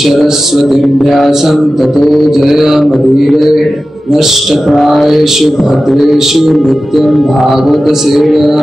सरस्वतीं व्यासं ततो जयमुदीरये नष्टप्रायेषु भद्रेषु नित्यं भागवत सेवया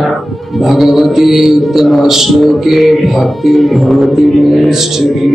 भगवती उत्तम श्लोके भक्ति भवति नैष्ठिकी।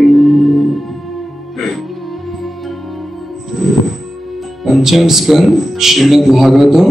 पंचम स्कंद श्रीमद् भागवतम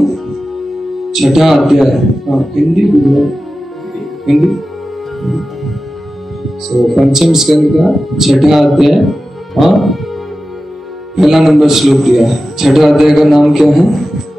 छठा अध्याय। हिंदी हिंदी पंचम स्कंद का छठा अध्याय और पहला नंबर श्लोक दिया है। छठा अध्याय का नाम क्या है?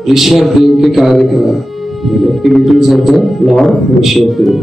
ऋषभ देव के कार्यकलाप, activities of the Lord Rishabh Dev.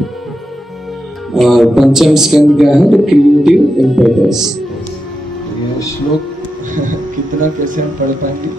और पंचम स्कंद क्या है? The creative impetus. ये श्लोक कितना कैसे हम पढ़ पाएंगे?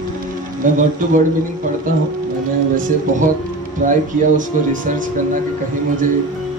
मैं वर्ड टू वर्ड मीनिंग पढ़ता हूँ। मैंने वैसे बहुत ट्राई किया उसको रिसर्च करना कि कहीं मुझे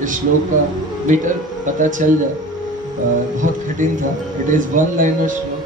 इस श्लोक का मीटर पता चल जाए। बहुत कठिन था। इट इज वन लाइनर श्लोक।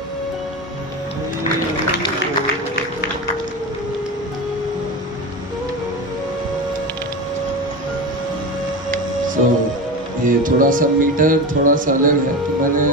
ये थोड़ा सा मीटर थोड़ा सा अलग है। तो मैंने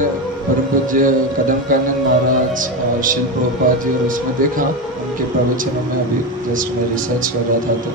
परम पूज्य कदम कानन महाराज और शिल प्रभुपाद जी और उसमें देखा उनके प्रवचनों में। अभी जस्ट मैं रिसर्च कर रहा था तो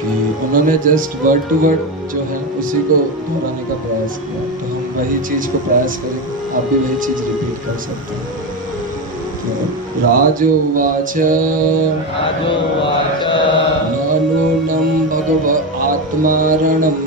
कि उन्होंने जस्ट वर्ड टू वर्ड जो है उसी को दोहराने का प्रयास किया। तो हम वही चीज़ को प्रयास करेंगे। आप भी वही चीज़ रिपीट कर सकते हैं। तो राजोवाच नूनं भगव आत्मारणं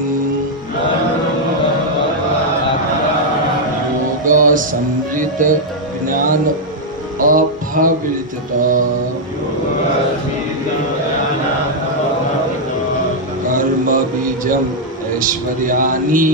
योग संवृत ज्ञान अभावितता कर्म बीजम ऐश्वर्याणि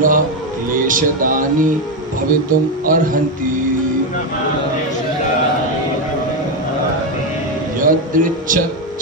न क्लेशदानि भवितुम् अर्हन्ति यदृच्छयोपगतानि।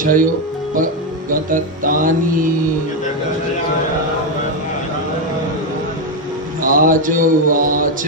राजोवाच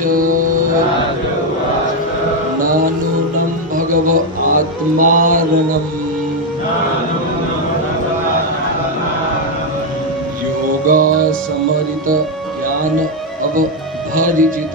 नूनं भगव आत्मारणम् योग समरित ज्ञान अवभरिजित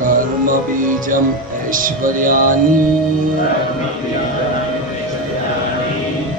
कर्म बीजम ऐश्वर्याणि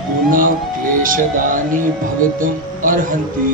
पुनः क्लेशदानि भवितुम् अर्हन्ति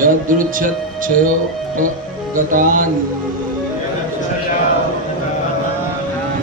यदृच्छयोपगतानि।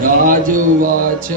राजोवाच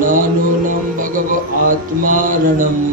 नूनं भगव आत्मारणम्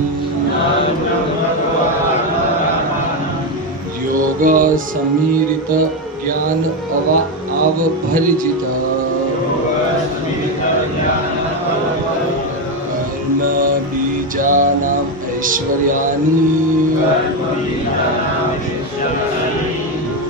योग समीरित ज्ञान अवभरिजित कर्म बीजानाम् ऐश्वर्याणि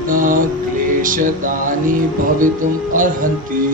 न क्लेशदानि भवितुम् अर्हन्ति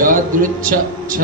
यदृच्छयोपगतानि।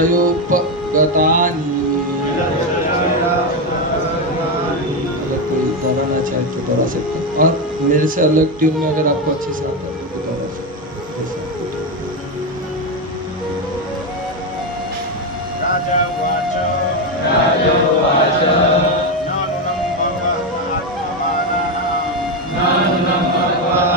अगर कोई दोहराना चाहे तो दोहरा सकते हैं। और मेरे से अलग ट्यून में अगर आपको अच्छे से आता है तो दोहरा सकते हैं।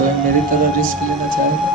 कोई मेरी तरह रिस्क लेना चाहेगा?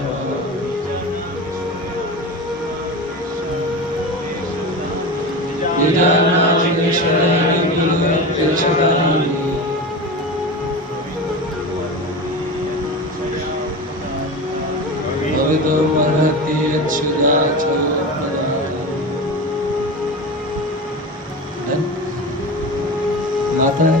माता है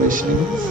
वैष्णवी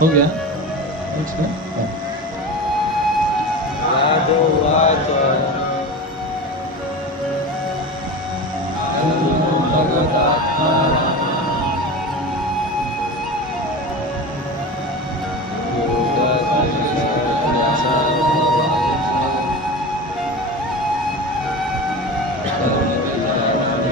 हो गया।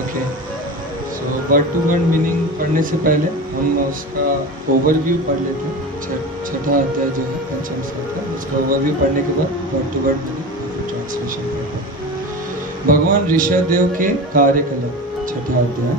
Okay, so word to word meaning पढ़ने से पहले हम उसका ओवरव्यू पढ़ लेते हैं। छठा अध्याय जो है पंचम श्लोक, उसका ओवरव्यू पढ़ने के बाद word to word meaning translation करते हैं। भगवान ऋषभ देव के कार्यकलाप, छठा अध्याय।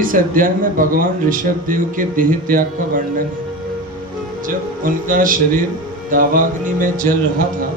इस अध्याय में भगवान ऋषभ देव के देह त्याग का वर्णन है। जब उनका शरीर दावाग्नि में जल रहा था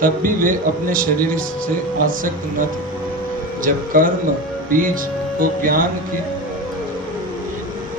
तब भी वे अपने शरीर से आसक्त न थे। जब कर्म बीज को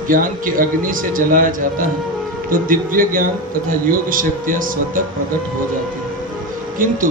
ज्ञान की अग्नि से जलाया जाता है तो दिव्य ज्ञान तथा योग शक्तियां स्वतः प्रकट हो जाती हैं। किंतु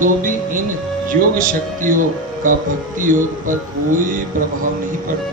तो भी इन योग शक्तियों का भक्ति योग पर कोई प्रभाव नहीं पड़ता।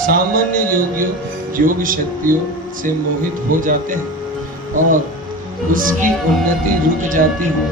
सामान्य योगी योग शक्तियों से मोहित हो जाते हैं और उसकी उन्नति रुक जाती है।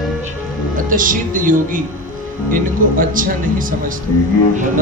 अतः सिद्ध योगी इनको अच्छा नहीं समझते, न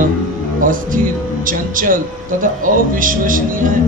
अस्थिर, चंचल तथा अविश्वसनीय है।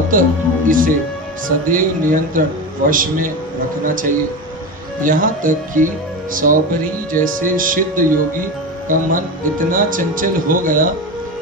अतः इसे सदैव नियंत्रण वश में रखना चाहिए। यहाँ तक कि सौबरी जैसे सिद्ध योगी का मन इतना चंचल हो गया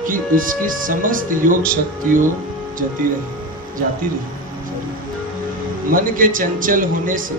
कि उसकी समस्त योग शक्तियों जाती रही। मन के चंचल होने से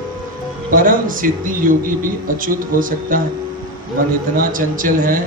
परम सिद्धि योगी भी अच्युत हो सकता है। मन इतना चंचल है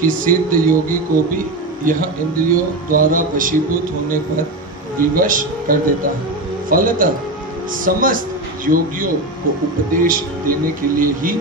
कि सिद्ध योगी को भी यह इंद्रियों द्वारा वशीभूत होने पर विवश कर देता है। फलतः समस्त योगियों को उपदेश देने के लिए ही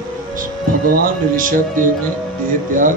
भगवान ऋषभ देव ने देह त्याग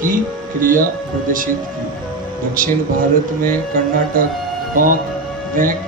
की क्रिया प्रदर्शित की। दक्षिण भारत में कर्नाटक, कोंक, वेंक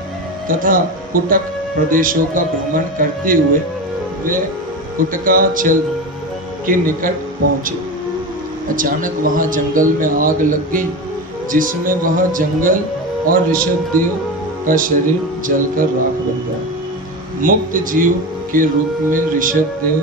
तथा कुटक प्रदेशों का भ्रमण करते हुए वे कुटकाचल के निकट पहुंचे। अचानक वहां जंगल में आग लग गई, जिसमें वह जंगल और ऋषभ देव का शरीर जलकर राख बन गया। मुक्त जीव के रूप में ऋषभ देव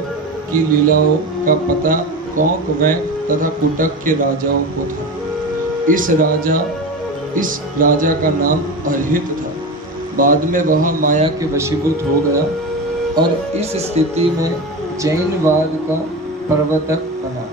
की लीलाओं का पता कोंक, वेंक तथा कुटक के राजाओं को था। इस राजा का नाम अर्हित था। बाद में वह माया के वशीभूत हो गया और इस स्थिति में जैनवाद का प्रवर्तक बना।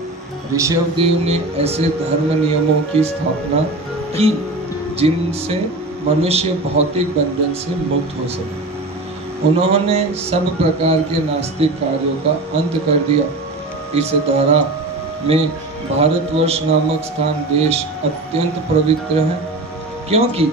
ऋषभदेव ने ऐसे धर्म नियमों की स्थापना की जिनसे मनुष्य भौतिक बंधन से मुक्त हो सके। उन्होंने सब प्रकार के नास्तिक कार्यों का अंत कर दिया। इस धारा में भारतवर्ष नामक स्थान देश अत्यंत पवित्र है, क्योंकि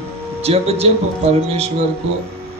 जब जब परमेश्वर को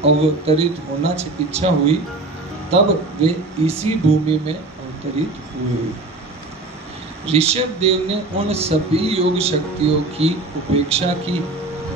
अवतरित होना इच्छा हुई तब वे इसी भूमि में अवतरित हुए। ऋषभदेव ने उन सभी योग शक्तियों की उपेक्षा की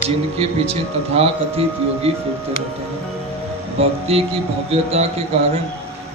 जिनके पीछे तथाकथित योगी फिरते रहते हैं। भक्ति की भव्यता के कारण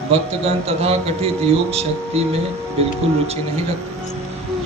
भक्तगण तथाकथित योग शक्ति में बिल्कुल रुचि नहीं रखते।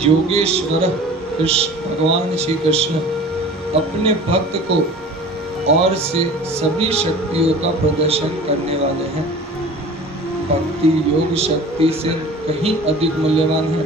योगेश्वर कृष्ण भगवान श्री कृष्ण अपने भक्त को और से सभी शक्तियों का प्रदर्शन करने वाले हैं। भक्ति योग शक्ति से कहीं अधिक मूल्यवान है।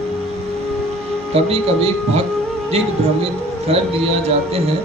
कभी कभी भक्त दिग्भ्रमित कर दिया जाते हैं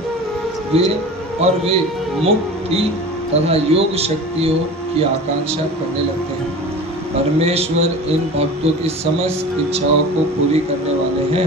वे मुक्ति तथा योग शक्तियों की आकांक्षा करने लगते हैं। परमेश्वर इन भक्तों की समस्त इच्छाओं को पूरी करने वाले हैं।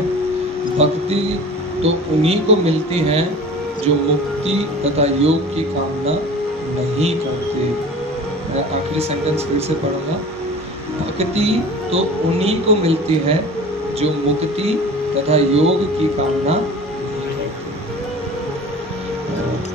भक्ति तो उन्हीं को मिलती है जो मुक्ति तथा योग की कामना नहीं करते। मैं आखिरी सेंटेंस फिर से पढ़ूंगा। भक्ति तो उन्हीं को मिलती है जो मुक्ति तथा योग की कामना नहीं करते।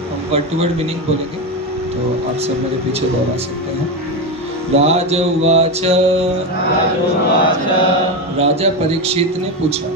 हम वर्ड टू वर्ड मीनिंग बोलेंगे तो आप सब मेरे पीछे दोहरा सकते हैं। राजउवाच, राजा परीक्षित ने पूछा,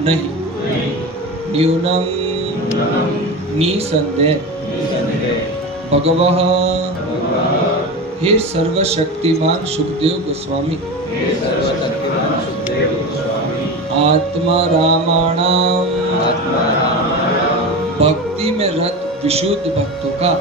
नहीं न्यूनम निसंदेह भगवः, हे सर्वशक्तिमान सुखदेव गोस्वामी, आत्मा रामाणाम, भक्ति में रत विशुद्ध भक्तों का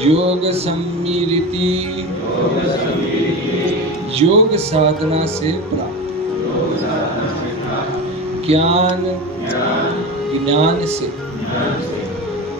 योग सम्मिलिति, योग साधना से प्राप्त ज्ञान, ज्ञान से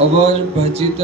अवर्भजित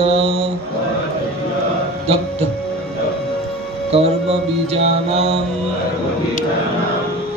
दग्ध कर्म बीजानाम,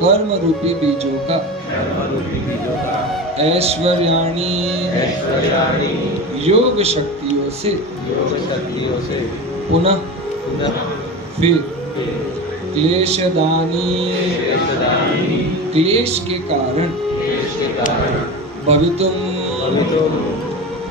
कर्म रूपी बीजों का ऐश्वर्याणी, योग शक्तियों से पुनः फिर क्लेशदानी, क्लेश के कारण भवितुम,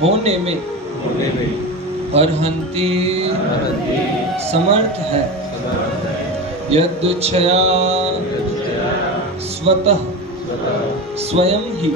होने में अर्हन्ति, समर्थ है। यदुच्छया स्वतः, स्वयं ही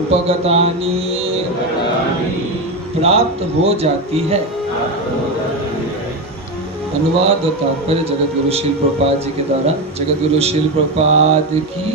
उपगतानि, प्राप्त हो जाती है। अनुवाद और तात्पर्य जगत गुरु शील प्रभुपाद जी के द्वारा। जगत गुरु शील प्रभुपाद की।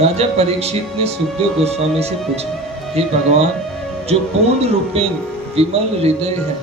राजा परीक्षित ने सुखदेव गोस्वामी से पूछा, हे भगवान, जो पूर्ण रूपेण विमल हृदय है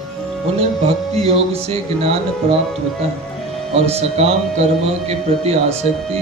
उन्हें भक्ति योग से ज्ञान प्राप्त होता है और सकाम कर्म के प्रति आसक्ति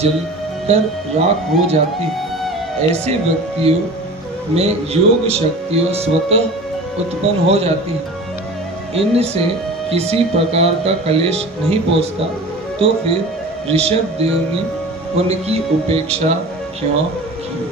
जलकर राख हो जाती है। ऐसे व्यक्तियों में योग शक्तियों स्वतः उत्पन्न हो जाती है। इनसे किसी प्रकार का क्लेश नहीं पहुंचता, तो फिर ऋषभदेव ने उनकी उपेक्षा क्यों की?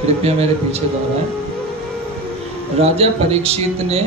कृपया मेरे पीछे दोहराएं। राजा परीक्षित ने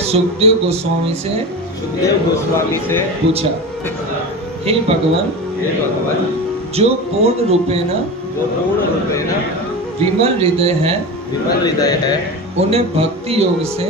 सुखदेव गोस्वामी से पूछा, हे भगवान, जो पूर्ण रूपेण विमल हृदय है उन्हें भक्ति योग से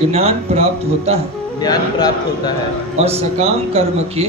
ज्ञान प्राप्त होता है और सकाम कर्म के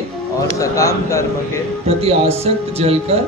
प्रति आसक्त जलकर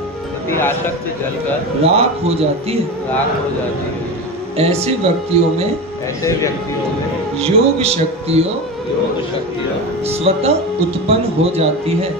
राख हो जाती है। ऐसे व्यक्तियों में योग शक्तियों स्वतः उत्पन्न हो जाती है।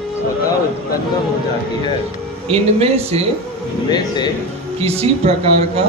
इनमें से किसी प्रकार का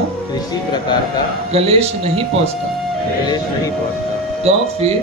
क्लेश नहीं पहुंचता। तो फिर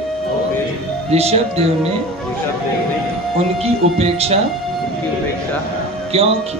ऋषभदेव ने उनकी उपेक्षा क्यों की?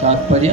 तात्पर्य,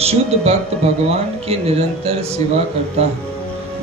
शुद्ध भक्त भगवान की निरंतर सेवा करता है।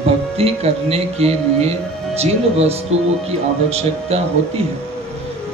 भक्ति करने के लिए जिन वस्तुओं की आवश्यकता होती है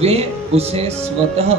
वे उसे स्वतः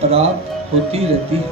प्राप्त होती रहती है।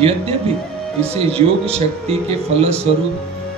यद्यपि इसे योग शक्ति के फलस्वरूप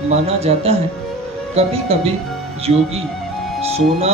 माना जाता है, कभी कभी योगी सोना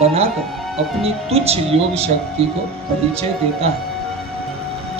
बनाकर अपनी तुच्छ योग शक्ति को परिचय देता है।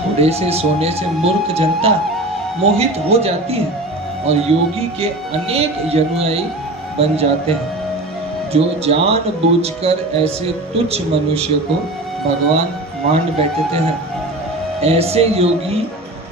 थोड़े से सोने से मूर्ख जनता मोहित हो जाती है और योगी के अनेक अनुयायी बन जाते हैं, जो जानबूझकर ऐसे तुच्छ मनुष्य को भगवान मान बैठते हैं। ऐसे योगी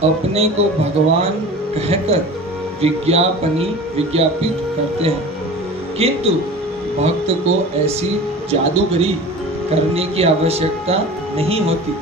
अपने को भगवान कहकर विज्ञापित करते हैं, किंतु भक्त को ऐसी जादूगरी करने की आवश्यकता नहीं होती।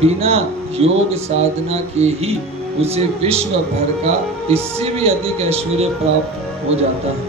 बिना योग साधना के ही उसे विश्व भर का इससे भी अधिक ऐश्वर्य प्राप्त हो जाता है।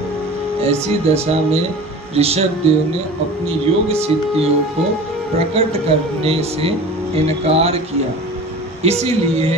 ऐसी दशा में ऋषभ देव ने अपनी योग सिद्धियों को प्रकट करने से इनकार किया। इसीलिए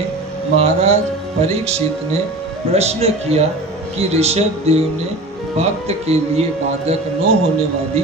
महाराज परीक्षित ने प्रश्न किया कि ऋषभ देव ने भक्त के लिए बाधक न होने वाली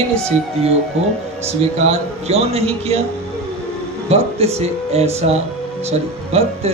इन सिद्धियों को स्वीकार क्यों नहीं किया? भक्त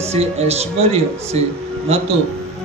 से ऐश्वर्य से न तो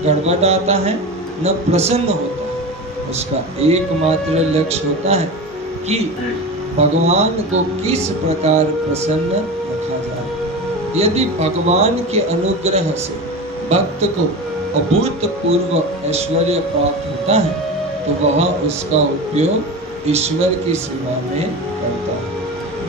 गड़बड़ाता है न प्रसन्न होता है। उसका एकमात्र लक्ष्य होता है कि भगवान को किस प्रकार प्रसन्न रखा जाए। यदि भगवान के अनुग्रह से भक्त को अभूतपूर्व ऐश्वर्य प्राप्त होता है तो वह उसका उपयोग ईश्वर की सेवा में करता है,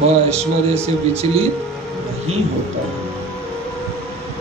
वह ऐश्वर्य से विचलित नहीं होता।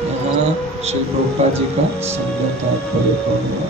यहाँ श्री प्रभुपाद जी का संगत तात्पर्य पढ़ूंगा।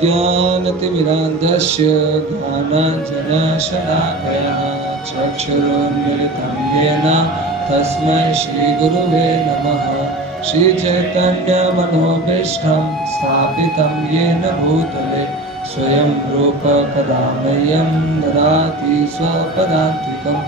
ज्ञानतिमिरान्धस्य ज्ञानाञ्जनशलाकया चक्षुरुन्मिलितं येन तस्मै श्रीगुरुवे नमः। श्रीचैतन्यमनोभीष्टं स्थापितं येन भूतले स्वयं रूप कदा मह्यं ददाति स्वपदान्तिकं।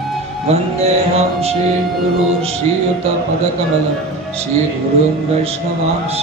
वन्देऽहं श्रीगुरु श्रीयुतपदकमलं श्रीगुरून् वैष्णवांश्च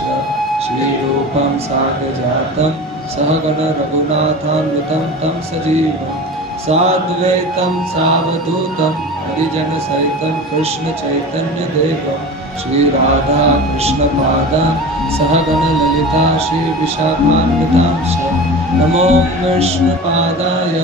श्रीरूपं साग्रजातं सहगण रघुनाथान्वितं तं सजीवं साद्वैतं सावधूतं हरिजनसहितं कृष्णचैतन्यदेवं श्रीराधा कृष्णपादां सहगण ललिता श्रीविशाखान्वितांश्च। नमो विष्णुपादाय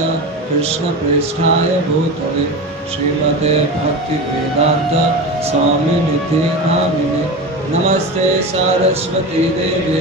कृष्णप्रेष्ठाय भूतले श्रीमते भक्तिवेदान्त स्वामिनिधि नामिने। नमस्ते सारस्वती देवे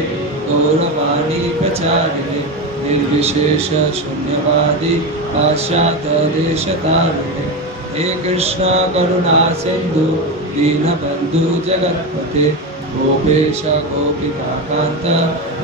गौरवाणी प्रचारिणे निर्विशेष शून्यवादी पाश्चात्य देशतारिणे। हे कृष्णा करुणा सिंधु दीनबंधु जगत्पते गोपेश गोपिका कांत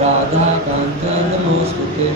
राधा कांत नमोस्तुते।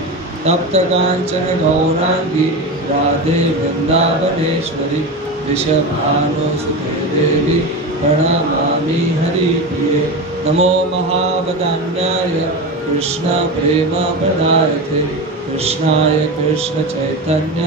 तप्त कांचन गौरांगी राधे वृंदावनेश्वरी वृषभानुसुते देवी प्रणमामि हरिप्रिये। नमो महावदान्याय कृष्ण प्रेम प्रदायते कृष्णाय कृष्ण चैतन्य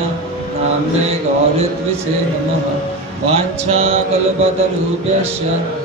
नाम्ने गौरद्विषे नमः। वाञ्छाकल्पतरुभ्यश्च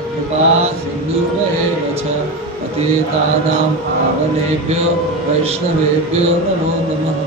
कृपा सिन्धुभ्येव च पतितानां पावनेभ्यो वैष्णवेभ्यो नमो नमः।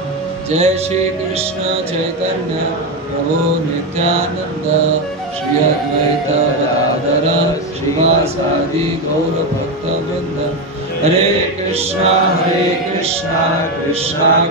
जय श्री कृष्ण चैतन्य प्रभु नित्यानंद श्री अद्वैत गदाधर श्रीवासादि गौर भक्तवृंद। हरे कृष्णा कृष्णा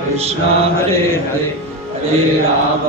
कृष्णा हरे हरे हरे राम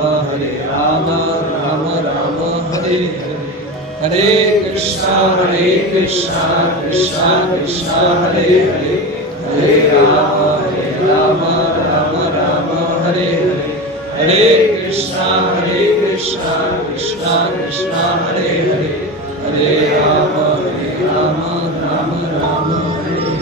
राम राम हरे हरे। हरे कृष्णा कृष्णा कृष्णा हरे हरे हरे राम राम राम हरे हरे। हरे कृष्णा कृष्णा कृष्णा हरे हरे हरे राम राम हरे हरे।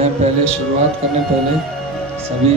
मैं पहले शुरुआत करने पहले सभी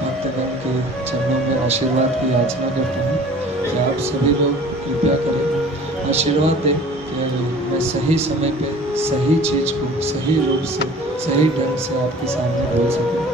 भक्तगण के चरणों में आशीर्वाद की याचना करता हूँ कि आप सभी लोग कृपया करें, आशीर्वाद दें कि मैं सही समय पे सही चीज़ को सही रूप से सही ढंग से आपके सामने बोल सकूँ,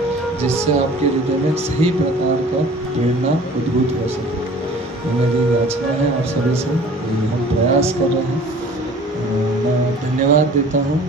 जिससे आपके हृदय में सही प्रकार का प्रेरणा उद्भूत हो सके। तो मेरी याचना है आप सभी से, हम प्रयास कर रहे हैं। मैं धन्यवाद देता हूँ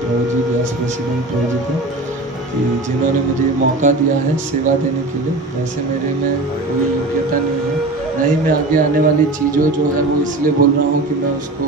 प्रभु जी, व्यास प्रेसिडेंट प्रभु जी को, कि जिन्होंने मुझे मौका दिया है सेवा देने के लिए। वैसे मेरे में कोई योग्यता नहीं है, नहीं मैं आगे आने वाली चीज़ों जो है वो इसलिए बोल रहा हूँ कि मैं उसको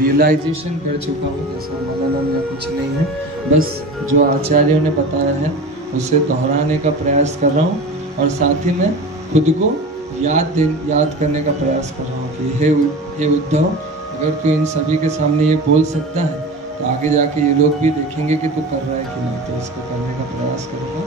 रियलाइजेशन कर चुका हूँ, जैसा मननम या कुछ नहीं है, बस जो आचार्यों ने बताया है उसे दोहराने का प्रयास कर रहा हूँ, और साथ ही मैं खुद को याद करने का प्रयास कर रहा हूँ कि हे उद्धव, अगर तू इन सभी के सामने ये बोल सकता है तो आगे जाके ये लोग भी देखेंगे कि तू कर रहा है कि नहीं, तो इसको करने का प्रयास करूँगा।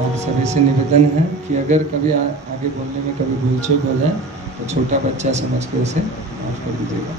और सभी से निवेदन है कि अगर कभी आगे बोलने में कभी भूल चूक हो जाए तो छोटा बच्चा समझ के उसे माफ कर दीजिएगा।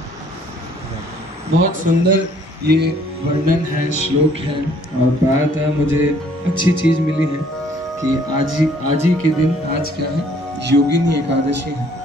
बहुत सुंदर ये वर्णन है, श्लोक है, और प्रायतः मुझे अच्छी चीज़ मिली है कि आज ही के दिन, आज क्या है, योगिनी एकादशी है।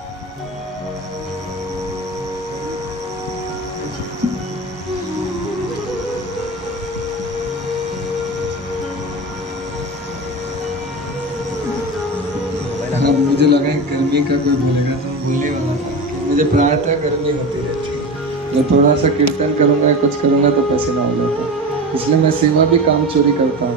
मुझे लगा गर्मी का कोई बोलेगा तो मैं बोलने वाला था कि मुझे प्रायतः गर्मी होती रहती है, जब थोड़ा सा कीर्तन करूँगा कुछ करूँगा तो पसीना हो जाता है, इसलिए मैं सेवा भी काम चोरी करता हूँ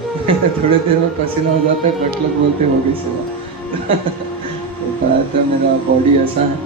थोड़े देर में पसीना हो जाता है, भक्त लोग बोलते हो गई सेवा तो प्रायतः मेरा बॉडी ऐसा है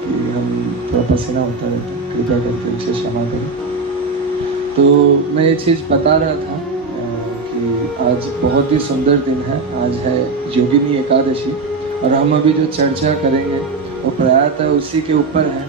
कि हम थोड़ा पसीना होता रहता है, कृपया करके उसे क्षमा करें। तो मैं ये चीज़ बता रहा था कि आज बहुत ही सुंदर दिन है, आज है योगिनी एकादशी, और हम अभी जो चर्चा करेंगे वो प्रायतः उसी के ऊपर है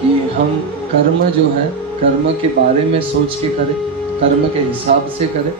कि हम कर्म जो है, कर्म के बारे में सोच के करें, कर्म के हिसाब से करें,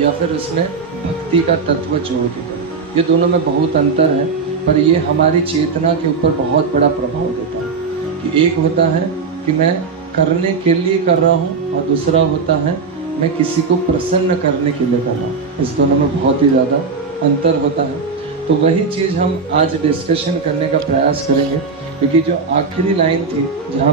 या फिर उसमें भक्ति का तत्व जोड़ के करें। ये दोनों में बहुत अंतर है, पर ये हमारी चेतना के ऊपर बहुत बड़ा प्रभाव देता है कि एक होता है कि मैं करने के लिए कर रहा हूँ, और दूसरा होता है मैं किसी को प्रसन्न करने के लिए कर रहा हूँ। इस दोनों में बहुत ही ज़्यादा अंतर होता है। तो वही चीज़ हम आज डिस्कशन करने का प्रयास करेंगे, क्योंकि जो आखिरी लाइन थी जहाँ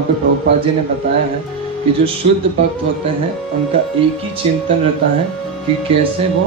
पे प्रभुपाद जी ने बताया है कि जो शुद्ध भक्त होते हैं उनका एक ही चिंतन रहता है कि कैसे वो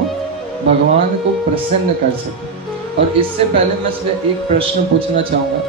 भगवान को प्रसन्न कर सके। और इससे पहले मैं सिर्फ एक प्रश्न पूछना चाहूँगा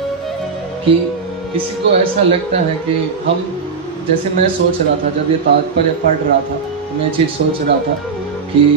कि किसी को ऐसा लगता है कि हम, जैसे मैं सोच रहा था जब ये तात्पर्य पढ़ रहा था, मैं चीज़ सोच रहा था कि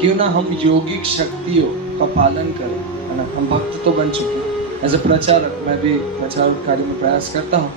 क्यों ना हम योगिक शक्तियों का पालन करें, है ना। हम भक्त तो बन चुके हैं, एज ए प्रचारक मैं भी प्रचार कार्य में प्रयास करता हूँ,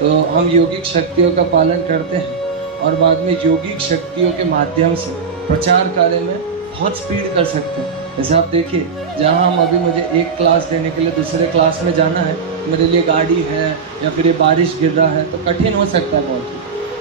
तो हम योगिक शक्तियों का पालन करते हैं और बाद में योगिक शक्तियों के माध्यम से प्रचार कार्य में बहुत स्पीड कर सकते हैं। जैसे आप देखिए, जहाँ हम अभी, मुझे एक क्लास देने के लिए दूसरे क्लास में जाना है, मेरे लिए गाड़ी है या फिर ये बारिश गिर रहा है तो कठिन हो सकता है बहुत,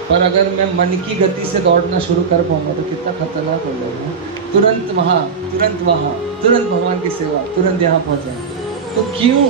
पर अगर मैं मन की गति से दौड़ना शुरू कर पाऊंगा तो कितना खतरनाक हो जाएगा। तुरंत वहाँ, तुरंत वहाँ, तुरंत भगवान की सेवा, तुरंत यहाँ पहुँच जाए। तो क्यों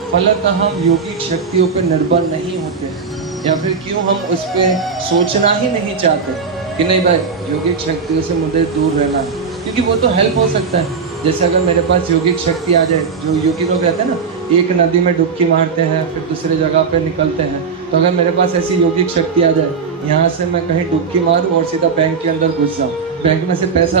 फलतः हम योगिक शक्तियों पर निर्भर नहीं होते हैं, या फिर क्यों हम उस पर सोचना ही नहीं चाहते कि नहीं भाई योगिक शक्तियों से मुझे दूर रहना है, क्योंकि वो तो हेल्प हो सकता है। जैसे अगर मेरे पास योगिक शक्ति आ जाए, जो योगी लोग रहते हैं ना, एक नदी में डुबकी मारते हैं फिर दूसरे जगह पे निकलते हैं, तो अगर मेरे पास ऐसी योगिक शक्ति आ जाए, यहाँ से मैं कहीं डुबकी मारूं और सीधा बैंक के अंदर घुस जाऊँ, बैंक में से पैसा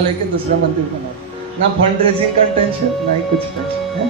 लेके दूसरा मंदिर बनाऊं, ना फंड रेजिंग का टेंशन, ना ही कुछ टेंशन है।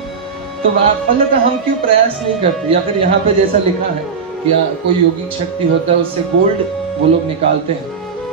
तो बात मतलब हम क्यों प्रयास नहीं करते? या फिर यहाँ पे जैसा लिखा है कि कोई योगिक शक्ति होता है उससे गोल्ड वो लोग निकालते हैं,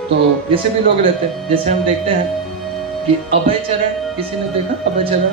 तो जैसे भी लोग रहते हैं, जैसे हम देखते हैं कि अभय चरण, किसी ने देखा अभय चरण?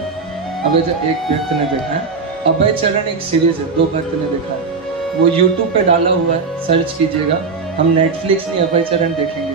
एक भक्त ने देखा है अभय चरण, एक सीरीज है, 2 भक्त ने देखा है, वो यूट्यूब पे डाला हुआ है, सर्च कीजिएगा। हम नेटफ्लिक्स नहीं, अभय चरण देखेंगे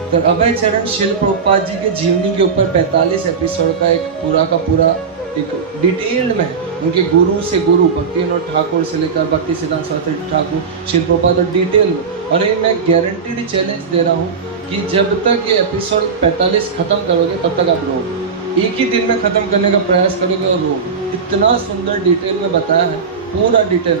तो अभय चरण शिल प्रभुपाद जी के जीवनी के ऊपर 45 एपिसोड का एक पूरा एक डिटेल में उनके गुरु से गुरु भक्ति विनोद ठाकुर से लेकर भक्ति सिद्धांत सरस्वती ठाकुर, शिल प्रभुपाद, और डिटेल में। और ये मैं गारंटीड चैलेंज दे रहा हूँ कि जब तक ये एपिसोड 45 खत्म करोगे तब तक आप रोगे, एक ही दिन में खत्म करने का प्रयास करोगे और रोगे। इतना सुंदर डिटेल में बताया है, पूरा डिटेल।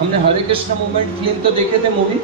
हमने हरे कृष्ण मूवमेंट फिल्म तो देखे थे मूवी,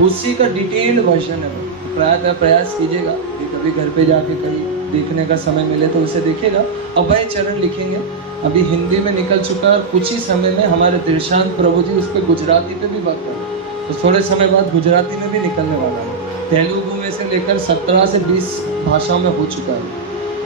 उसी का डिटेल वर्जन है। प्रायतः प्रयास कीजिएगा कि कभी घर पे जाके कहीं देखने का समय मिले तो उसे देखिएगा। अभय चरण लिखेंगे, अभी हिंदी में निकल चुका है और कुछ ही समय में हमारे दिलशांत प्रभु जी उस पर गुजराती पे भी बात करें, तो थोड़े समय बाद गुजराती में भी निकलने वाला है। तेलुगु में से लेकर 17 से 20 भाषाओं में हो चुका है,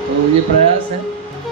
तो ये प्रयास है।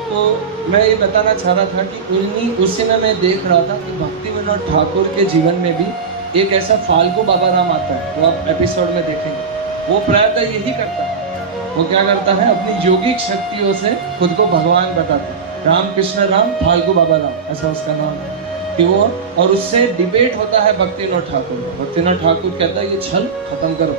तो मैं ये बताना चाह रहा था कि उसी में मैं देख रहा था कि भक्ति विनोद ठाकुर के जीवन में भी एक ऐसा फाल्गु बाबा राम आता है, वो आप एपिसोड में देखेंगे। वो प्रायतः यही करता है, वो क्या करता है, अपनी योगिक शक्तियों से खुद को भगवान बताता है। रामकृष्ण राम, फाल्गु बाबा राम, ऐसा उसका नाम है कि वो, और उससे डिबेट होता है भक्ति विनोद ठाकुर में। भक्ति विनोद ठाकुर कहता है ये छल खत्म करो,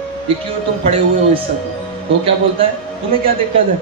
ये क्यों तुम पड़े हुए हो इस सब। तो क्या बोलता है, तुम्हें क्या दिक्कत है,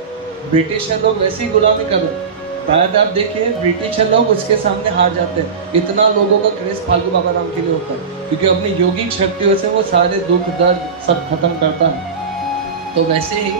ब्रिटिशर लोग वैसी गुलामी कर रहे हैं। शायद आप देखिए ब्रिटिशर लोग उसके सामने हार जाते हैं। इतना लोगों का क्रेज फाल्गु बाबा राम के लिए होता है क्योंकि अपनी योगिक शक्तियों से वो सारे दुख दर्द सब खत्म करता है। तो वैसे ही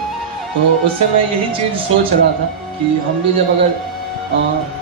तो उससे मैं यही चीज सोच रहा था कि हम भी जब अगर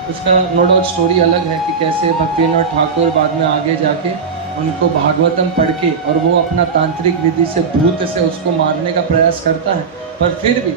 उसका नो डाउट स्टोरी अलग है कि कैसे भक्ति विनोद ठाकुर बाद में आगे जाके उनको भागवतम पढ़ के और वो अपना तांत्रिक विधि से भूत से उसको मारने का प्रयास करता है, पर फिर भी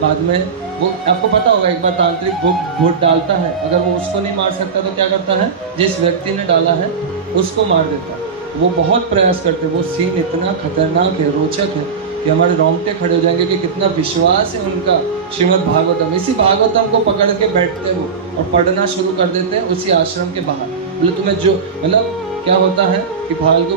बाद में वो, आपको पता होगा, एक बार तांत्रिक भूत डालता है, अगर वो उसको नहीं मार सकता तो क्या करता है, जिस व्यक्ति ने डाला है उसको मार देता है। वो बहुत प्रयास करते हैं। वो सीन इतना खतरनाक है, रोचक है कि हमारे रोंगटे खड़े हो जाएंगे कि कितना विश्वास है उनका श्रीमद् भागवतम। इसी भागवतम को पकड़ के बैठते हो और पढ़ना शुरू कर देते हैं उसी आश्रम के बाहर। मतलब तुम्हें जो, मतलब क्या होता है कि फाल्गु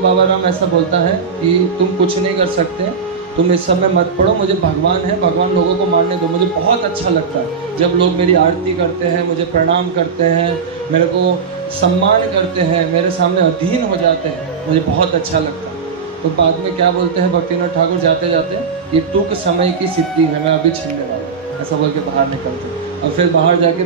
बाबा राम ऐसा बोलता है कि तुम कुछ नहीं कर सकते, तुम इस सब में मत पढ़ो, मुझे भगवान है, भगवान लोगों को मारने दो। मुझे बहुत अच्छा लगता है जब लोग मेरी आरती करते हैं, मुझे प्रणाम करते हैं, मेरे को सम्मान करते हैं, मेरे सामने अधीन हो जाते हैं, मुझे बहुत अच्छा लगता है। तो बाद में क्या बोलते हैं भक्ति विनोद ठाकुर जाते जाते, ये टूक समय की सिद्धि है, मैं अभी छीनने वाला, ऐसा बोल के बाहर निकलते और फिर बाहर जाके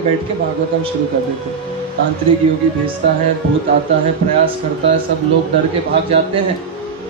बैठ के भागवतम शुरू कर देते। तांत्रिक योगी भेजता है, भूत आता है, प्रयास करता है, सब लोग डर के भाग जाते हैं।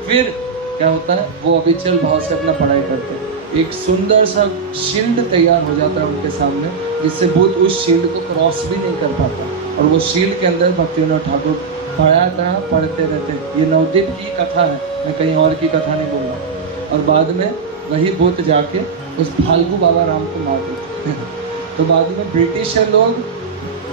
फिर क्या होता है, वो अविचल भाव से अपना पढ़ाई करते हैं। एक सुंदर सा शील्ड तैयार हो जाता है उनके सामने, जिससे भूत उस शील्ड को क्रॉस भी नहीं कर पाता, और वो शील्ड के अंदर भक्ति विनोद ठाकुर पढ़ते रहते हैं। ये नवदीप की कथा है, मैं कहीं और की कथा नहीं बोल रहा। और बाद में वही भूत जाके उस फाल्गु बाबा राम को मार देते हैं। तो बाद में ब्रिटिशर लोग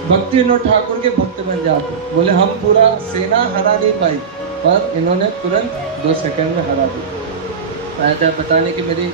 भक्ति विनोद ठाकुर के भक्त बन जाते, बोले हम पूरा सेना हरा नहीं पाई, पर इन्होंने तुरंत 2 सेकंड में हरा दिया। बताने की मेरी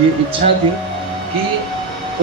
ये इच्छा थी कि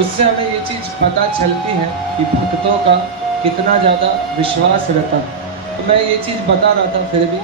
उससे हमें ये चीज पता चलती है कि भक्तों का कितना ज्यादा विश्वास रहता है। तो मैं ये चीज बता रहा था फिर भी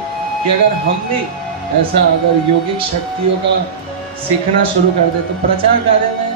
कि अगर हम भी ऐसा अगर योगिक शक्तियों का सीखना शुरू कर दे तो प्रचार कार्य में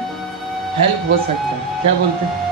हेल्प हो सकता है। क्या बोलते हैं,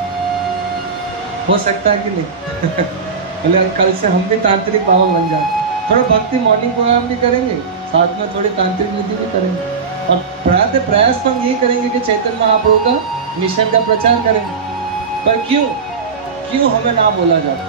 हो सकता है कि नहीं? कल से हम भी तांत्रिक बाबा बन जाए, थोड़ा भक्ति मॉर्निंग प्रोग्राम भी करेंगे, साथ में थोड़ी तांत्रिक विधि भी करेंगे, और प्रयास तो हम यही करेंगे कि चैतन्य महाप्रभु का मिशन का प्रचार करेंगे। पर क्यों हमें ना बोला जाता?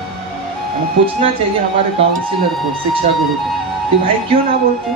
हमें पूछना चाहिए हमारे काउंसिलर को, शिक्षा गुरु को, कि भाई क्यों ना बोलते?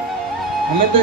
हमें तो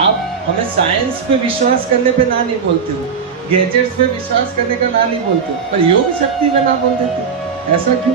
आप हमें साइंस पे विश्वास करने पे ना नहीं बोलते हो, गैजेट्स पे विश्वास करने का ना नहीं बोलते हो, पर योग शक्ति में ना बोल देते, ऐसा क्यों?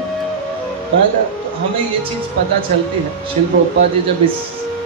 पहले हमें ये चीज पता चलती है। श्रील प्रभुपाद जी जब इस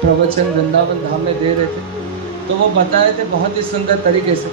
प्रवचन वृंदावन धाम में दे रहे थे तो वो बताए थे बहुत ही सुंदर तरीके से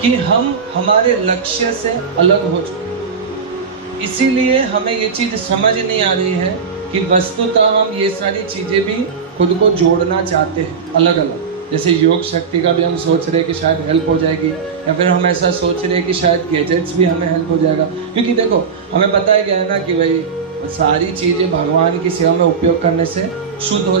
कि हम हमारे लक्ष्य से अलग हो चुके, इसीलिए हमें ये चीज समझ नहीं आ रही है कि वस्तुतः हम ये सारी चीजें भी खुद को जोड़ना चाहते हैं अलग अलग। जैसे योग शक्ति का भी हम सोच रहे हैं कि शायद हेल्प हो जाएगी, या फिर हम ऐसा सोच रहे हैं कि शायद गैजेट्स भी हमें हेल्प हो जाएगा। क्योंकि देखो हमें बताया गया है ना कि भाई सारी चीजें भगवान की सेवा में उपयोग करने से शुद्ध हो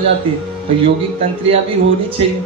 जाती है, तो योगिक तंत्रिया भी होनी चाहिए,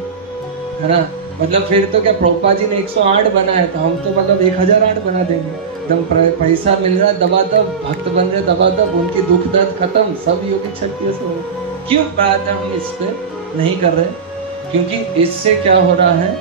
है ना? मतलब फिर तो क्या प्रभुपाद जी ने 108 बनाया था, हम तो मतलब 1008 बना देंगे। एकदम पैसा मिल रहा है दबादब, भक्त बन रहे दबादब, उनकी दुख दर्द खत्म, सब योगिक शक्तियों से हो। क्यों बात हम इस पे नहीं कर रहे? क्योंकि इससे क्या हो रहा है,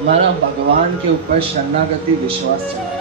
हमारा भगवान के ऊपर शरणागति विश्वास चला है।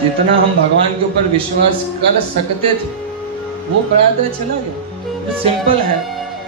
जितना हम भगवान के ऊपर विश्वास कर सकते थे वो प्रायः चला गया। तो सिंपल है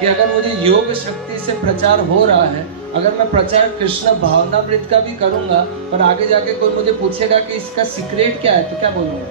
कि अगर मुझे योग शक्ति से प्रचार हो रहा है, अगर मैं प्रचार कृष्ण भावनामृत का भी करूंगा, पर आगे जाके कोई मुझे पूछेगा कि इसका सीक्रेट क्या है, तो क्या बोलूंगा?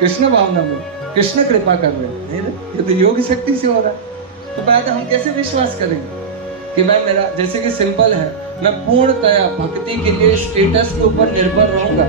कृष्ण भावनामृत, कृष्ण कृपा कर रहे हैं, नहीं ना? ये तो योग शक्ति से हो रहा है। तो प्रायः हम कैसे विश्वास करेंगे? कि मैं मेरा जैसे कि सिंपल है, मैं पूर्णतया भक्ति के लिए स्टेटस के ऊपर निर्भर रहूंगा।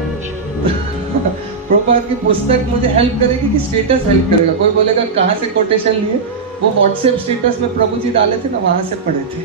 प्रभुपाद की पुस्तक मुझे हेल्प करेगी कि स्टेटस हेल्प करेगा? कोई बोलेगा कहाँ से कोटेशन लिए? वो व्हाट्सएप स्टेटस में प्रभु जी डाले थे ना, वहां से पढ़े थे।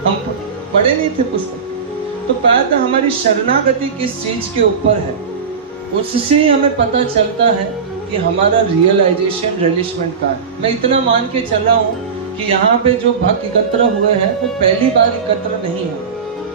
हम पढ़े नहीं थे पुस्तक। तो प्रायः हमारी शरणागति किस चीज के ऊपर है, उससे हमें पता चलता है कि हमारा रियलाइजेशन रिलीजमेंट का है। मैं इतना मान के चल रहा हूँ कि यहाँ पे जो भक्त एकत्र हुए हैं वो पहली बार एकत्र नहीं है।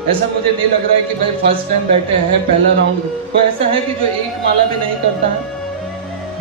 ऐसा मुझे नहीं लग रहा है कि भाई फर्स्ट टाइम बैठे हैं, पहला राउंड। कोई ऐसा है कि जो एक माला भी नहीं करता है?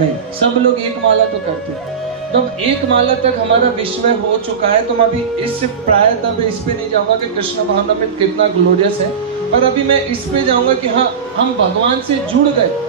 नहीं, सब लोग एक माला तो करते हैं। तो एक माला तक हमारा विषय हो चुका है। तो मैं अभी इससे प्राय तब इस पे नहीं जाऊंगा कि कृष्ण भावना में कितना ग्लोरियस है, पर अभी मैं इस पे जाऊंगा कि हाँ, हम भगवान से जुड़ गए।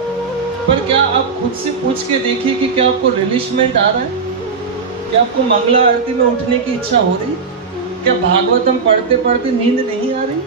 पर क्या आप खुद से पूछ के देखिए कि क्या आपको रिलीजमेंट आ रहा है? क्या आपको मंगला आरती में उठने की इच्छा हो रही? क्या भागवतम पढ़ते पढ़ते नींद नहीं आ रही?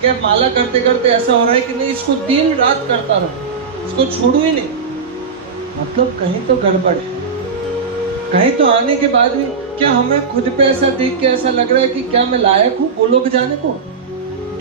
क्या माला करते करते ऐसा हो रहा है कि नहीं, इसको दिन रात करता रहूं, इसको छोड़ू ही नहीं? मतलब कहीं तो गड़बड़ है। कहीं तो आने के बाद भी क्या हमें खुद पे ऐसा देख के ऐसा लग रहा है कि क्या मैं लायक हूँ वो लोग जाने को?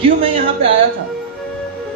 क्यों मैं यहाँ पे आया था?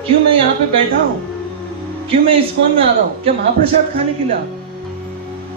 क्यों मैं यहाँ पे बैठा हूँ? क्यों मैं इस्कॉन में आ रहा हूँ? क्या महाप्रसाद खाने के लिए?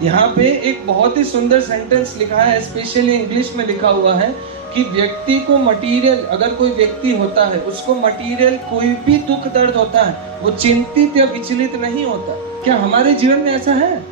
यहाँ पे एक बहुत ही सुंदर सेंटेंस लिखा है, स्पेशली इंग्लिश में लिखा हुआ है कि व्यक्ति को मटीरियल, अगर कोई व्यक्ति होता है उसको मटीरियल कोई भी दुख दर्द होता है, वो चिंतित या विचलित नहीं होता। क्या हमारे जीवन में ऐसा है?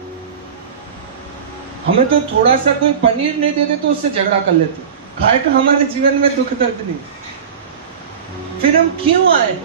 हमें तो थोड़ा सा कोई पनीर नहीं देते तो उससे झगड़ा कर लेते। खाए का हमारे जीवन में दुख दर्द नहीं। फिर हम क्यों आए?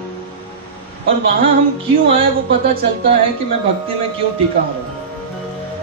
और वहां हम क्यों आए वो पता चलता है कि मैं भक्ति में क्यों टिका हूं।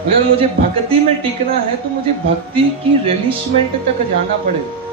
अगर मुझे भक्ति में टिकना है तो मुझे भक्ति की रिलीजमेंट तक जाना पड़ेगा।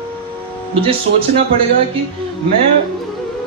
मुझे सोचना पड़ेगा कि मैं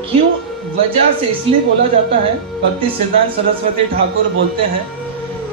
क्यों वजह से, इसलिए बोला जाता है, भक्ति सिद्धांत सरस्वती ठाकुर बोलते हैं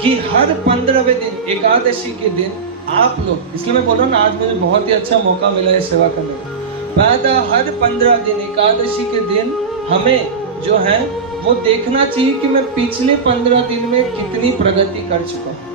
कि हर 15वें दिन, एकादशी के दिन आप लोग, इसलिए मैं बोल रहा हूँ ना, आज मुझे बहुत ही अच्छा मौका मिला है सेवा करने का। हर 15 दिन एकादशी के दिन हमें जो है वो देखना चाहिए कि मैं पिछले 15 दिन में कितनी प्रगति कर चुका हूँ।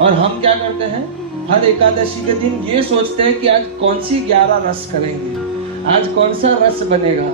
और हम क्या करते हैं, हर एकादशी के दिन ये सोचते हैं कि आज कौन सी 11 रस करेंगे, आज कौन सा रस बनेगा,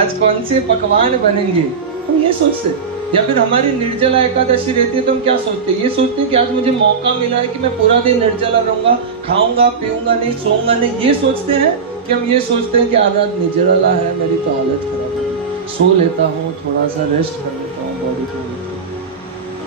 आज कौन से पकवान बनेंगे, हम ये सोचते। या फिर हमारी निर्जला एकादशी रहती है तो हम क्या सोचते हैं, ये सोचते हैं कि आज मुझे मौका मिला है कि मैं पूरा दिन निर्जला रहूंगा, खाऊंगा पीऊंगा नहीं, सोऊंगा नहीं। ये सोचते हैं कि हम ये सोचते हैं कि आज निर्जला है, मेरी तो हालत खराब है, सो लेता हूँ, थोड़ा सा रेस्ट कर लेता हूँ बॉडी को।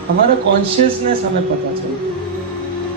हमारा कॉन्शियसनेस हमें पता चलता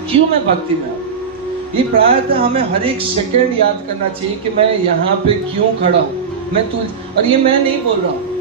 क्यों मैं भक्ति में आऊं। ये प्रायतः हमें हर एक सेकंड याद करना चाहिए कि मैं यहाँ पे क्यों खड़ा हूँ। मैं तुझ, और ये मैं नहीं बोल रहा हूँ,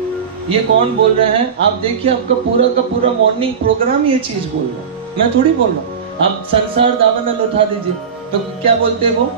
ये कौन बोल रहे हैं? आप देखिए, आपका पूरा का पूरा मॉर्निंग प्रोग्राम ये चीज बोल रहा है, मैं थोड़ी बोल रहा हूँ। आप संसार दावानल उठा दीजिए तो क्या बोलते हैं वो,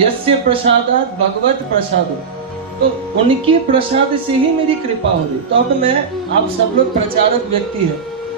यस्य प्रसादात भगवत प्रसादो, तो उनके प्रसाद से ही मेरी कृपा हो रही। तो अब मैं, आप सब लोग प्रचारक व्यक्ति है,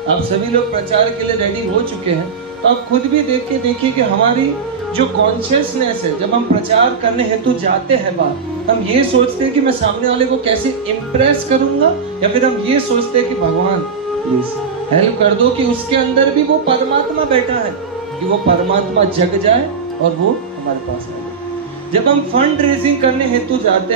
आप सभी लोग प्रचार के लिए रेडी हो चुके हैं, तो आप खुद भी देख के देखिए कि हमारी जो कॉन्शियसनेस है, जब हम प्रचार करने हेतु जाते हैं बाहर, हम ये सोचते हैं कि मैं सामने वाले को कैसे इम्प्रेस करूंगा, या फिर हम ये सोचते हैं कि भगवान प्लीज हेल्प कर दो कि उसके अंदर भी वो परमात्मा बैठा है, कि वो परमात्मा जग जाए और वो हमारे पास आए। जब हम फंड रेजिंग करने हेतु जाते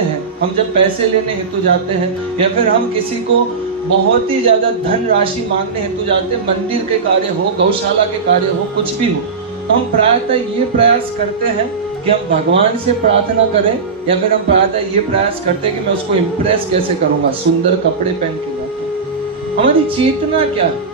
हैं, हम जब पैसे लेने हेतु जाते हैं, या फिर हम किसी को बहुत ही ज्यादा धन राशि मांगने हेतु जाते हैं, मंदिर के कार्य हो, गौशाला के कार्य हो, कुछ भी हो, तो हम प्रायतः ये प्रयास करते हैं कि हम भगवान से प्रार्थना करें, या फिर हम प्रायतः ये प्रयास करते हैं कि मैं उसको इम्प्रेस कैसे करूंगा, सुंदर कपड़े पहन के जाते हैं। हमारी चेतना क्या है?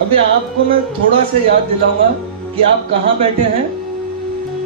अभी आपको मैं थोड़ा सा याद दिलाऊंगा कि आप कहाँ बैठे हैं,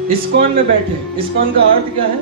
इस्कॉन में बैठे। इस्कॉन का अर्थ क्या है?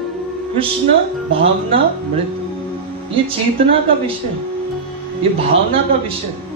कृष्ण भावना मृत। ये चेतना का विषय है, ये भावना का विषय है।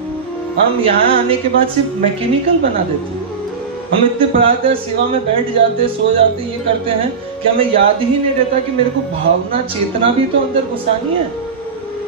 हम यहाँ आने के बाद सिर्फ मैकेनिकल बना देते हैं। हम इतने प्रातः सेवा में बैठ जाते, सो जाते, ये करते हैं कि हमें याद ही नहीं रहता कि मेरे को भावना चेतना भी तो अंदर घुसानी है।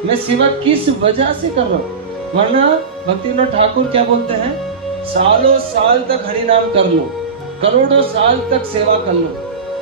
मैं सेवा किस वजह से कर रहा हूँ? वरना भक्तिविनोद ठाकुर क्या बोलते हैं, सालों साल तक हरि नाम कर लो, करोड़ों साल तक सेवा कर लो,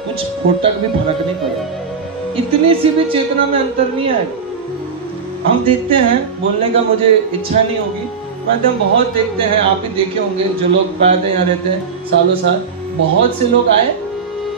कुछ फुटक भी फर्क नहीं पड़ेगा। इतनी सी भी चेतना में अंतर नहीं आएगा। हम देखते हैं, बोलने का मुझे इच्छा नहीं होगी, हम बहुत देखते हैं, आप ही देखे होंगे, जो लोग पैदल यहाँ रहते हैं सालों साल, बहुत से लोग आए,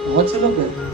बहुत से लोग गए।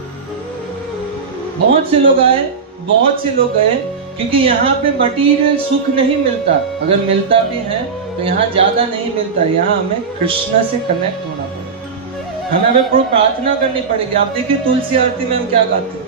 बहुत से लोग आए, बहुत से लोग गए, क्योंकि यहाँ पे मटीरियल सुख नहीं मिलता। अगर मिलता भी है तो यहाँ ज्यादा नहीं मिलता। यहाँ हमें कृष्ण से कनेक्ट होना पड़ेगा, हमें पूरी प्रार्थना करनी पड़ेगी। आप देखिए तुलसी आरती में हम क्या गाते हैं,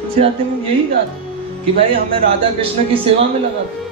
तुलसी आरती में यही गाते कि भाई हमें राधा कृष्ण की सेवा में लगा दो,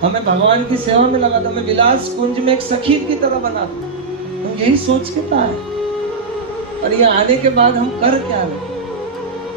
हमें भगवान की सेवा में लगा दो, हमें विलास कुंज में एक सखी की तरह बना दो। हम यही सोच के आए, और ये आने के बाद हम कर क्या रहे,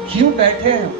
क्यों बैठे हैं,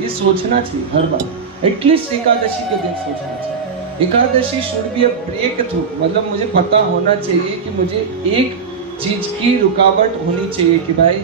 ये सोचना चाहिए हर बार। एटलीस्ट एकादशी के दिन सोचना चाहिए। Ekadashi should be a breakthrough, मतलब मुझे पता होना चाहिए कि मुझे एक चीज की रुकावट होनी चाहिए कि भाई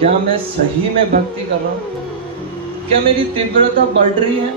क्या मैं सही में भक्ति कर रहा हूँ, क्या मेरी तीव्रता बढ़ रही है,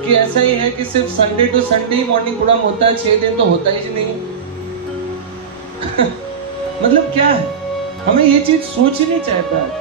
कि ऐसा ही है कि सिर्फ संडे टू संडे ही मॉर्निंग प्रोग्राम होता है, 6 दिन तो होता ही नहीं। मतलब क्या है, हमें ये चीज सोचनी चाहिए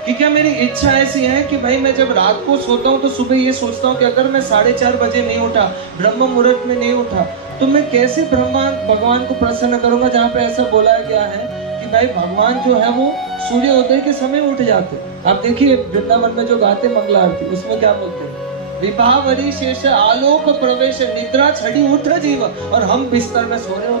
कि क्या मेरी इच्छा ऐसी है कि भाई मैं जब रात को सोता हूँ तो सुबह ये सोचता हूँ कि अगर मैं 4:30 बजे नहीं उठा, ब्रह्म मुहूर्त में नहीं उठा, तो मैं कैसे भगवान को प्रसन्न करूंगा। जहाँ पे ऐसा बोला गया है कि भाई भगवान जो है वो सूर्योदय के समय उठ जाते। आप देखिए वृंदावन में जो गाते मंगला आरती, उसमें क्या बोलते हैं, विभावरी शेष आलोक प्रवेश निद्रा छड़ी उठ जीव, और हम बिस्तर में सो रहे हो।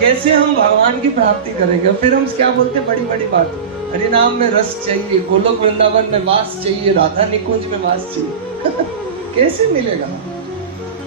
कैसे हम भगवान की प्राप्ति करेंगे। फिर हम क्या बोलते हैं, बड़ी बड़ी बात, हरि नाम में रस चाहिए, गोलोक वृंदावन में वास चाहिए, राधा निकुंज में वास चाहिए। कैसे मिलेगा।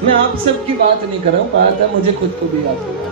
मैं आप सब की बात नहीं कर रहा हूँ, कहा था मुझे खुद को भी याद होगा,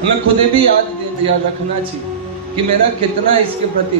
हमें खुद भी याद रखना चाहिए कि मेरा कितना इसके प्रति।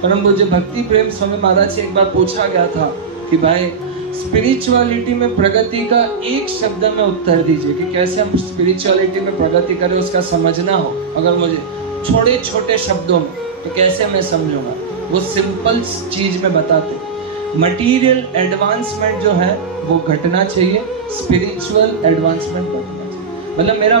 परम पूज्य भक्ति प्रेम स्वामी महाराज से एक बार पूछा गया था कि भाई स्पिरिचुअलिटी में प्रगति का एक शब्द में उत्तर दीजिए कि कैसे हम स्पिरिचुअलिटी में प्रगति करें, उसका समझना हो अगर मुझे छोटे छोटे शब्दों में, तो कैसे मैं समझूंगा। वो सिंपल चीज में बताते, मटेरियल एडवांसमेंट जो है वो घटना चाहिए, स्पिरिचुअल एडवांसमेंट घटना चाहिए। मतलब मेरा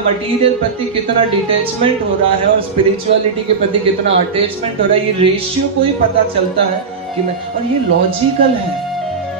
मटेरियल प्रति कितना डिटैचमेंट हो रहा है और स्पिरिचुअलिटी के प्रति कितना अटैचमेंट हो रहा है, ये रेशियो को ही पता चलता है कि मैं, और ये लॉजिकल है,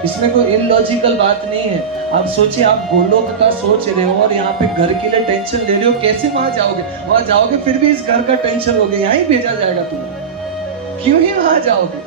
इसमें कोई इलॉजिकल बात नहीं है। आप सोचिए, आप गोलोक का सोच रहे हो और यहाँ पे घर के लिए टेंशन ले रहे हो, कैसे वहां जाओगे। वहां जाओगे फिर भी इस घर का टेंशन लोगे, यहाँ ही भेजा जाएगा तुम्हें, क्यों ही वहां जाओगे,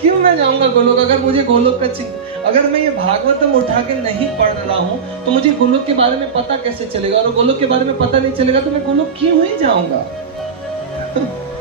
क्यों मैं जाऊंगा गोलोक। अगर मुझे गोलोक का अगर मैं ये भागवतम उठा के नहीं पढ़ रहा हूँ तो मुझे गोलोक के बारे में पता कैसे चलेगा, और गोलोक के बारे में पता नहीं चलेगा तो मैं गोलोक क्यों ही जाऊंगा।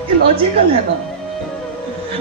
ये लॉजिकल है ना।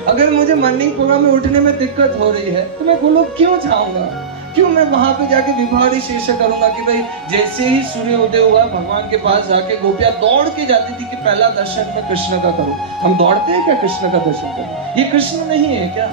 अगर मुझे मॉर्निंग प्रोग्राम में उठने में दिक्कत हो रही है तो मैं गोलोक क्यों जाऊंगा, क्यों मैं वहां पे जाके विभावरी शेष करूंगा कि भाई जैसे ही सूर्य उदय हुआ भगवान के पास जाके गोपियां दौड़ के जाती थी कि पहला दर्शन मैं कृष्ण का करूं। हम दौड़ते हैं क्या कृष्ण का दर्शन करने? ये कृष्ण नहीं है क्या?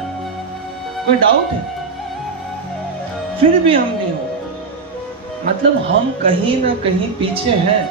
कोई डाउट है? फिर भी हम नहीं हो, मतलब हम कहीं ना कहीं पीछे हैं।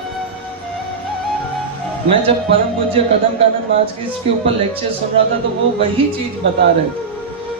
मैं जब परम पूज्य कदम कानन महाराज की इसके ऊपर लेक्चर सुन रहा था तो वो वही चीज बता रहे थे।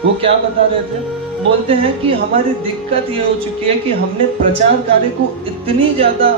वो क्या बता रहे थे, बोलते हैं कि हमारी दिक्कत ये हो चुकी है कि हमने प्रचार कार्य को इतनी ज्यादा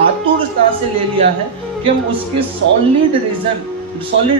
आतुरता से ले लिया है कि हम उसके सॉलिड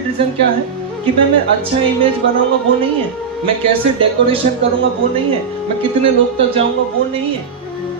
रीजन क्या है कि मैं अच्छा इमेज बनाऊंगा वो नहीं है, मैं कैसे डेकोरेशन करूंगा वो नहीं है, मैं कितने लोग तक जाऊंगा वो नहीं है।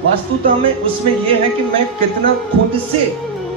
वास्तुतः हमें उसमें ये है कि मैं कितना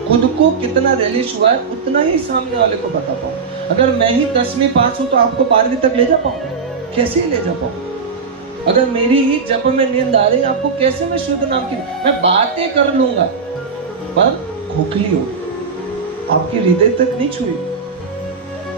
खुद को कितना रिलीज हुआ है उतना ही सामने वाले को बता पाऊं। अगर मैं ही 10वीं पास हूं तो आपको 12वीं तक ले जा पाऊंगा? कैसे ले जा पाऊंगा? अगर मेरी ही जप में नींद आ रही आपको कैसे मैं शुद्ध नाम की, मैं बातें कर लूंगा पर खोखली हो, आपके हृदय तक नहीं छुई।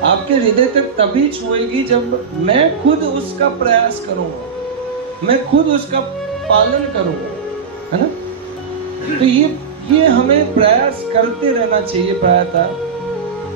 आपके हृदय तक तभी छुएगी जब मैं खुद उसका प्रयास करूंगा, मैं खुद उसका पालन करूंगा, है ना। तो ये हमें प्रयास करते रहना चाहिए प्रायतः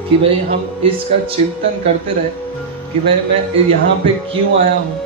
कि भाई हम इसका चिंतन करते रहे कि भाई मैं यहाँ पे क्यों आया हूँ,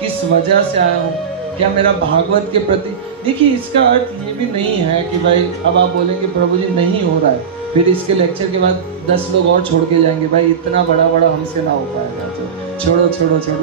किस वजह से आया हूँ, क्या मेरा भागवत के प्रति। देखिए इसका अर्थ ये भी नहीं है कि भाई अब आप बोलेंगे प्रभु जी नहीं हो रहा है, फिर इसके लेक्चर के बाद 10 लोग और छोड़ के जाएंगे, भाई इतना बड़ा हमसे ना हो पाएगा, तो छोड़ो,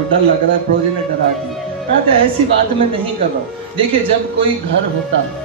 डर लग रहा है, प्रभु जी ने डरा दिया। ऐसी बात मैं नहीं कर रहा हूँ। देखिए जब कोई घर होता है,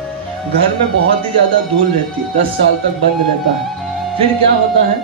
घर में बहुत ही ज्यादा धूल रहती है, 10 साल तक बंद रहता है, फिर क्या होता है,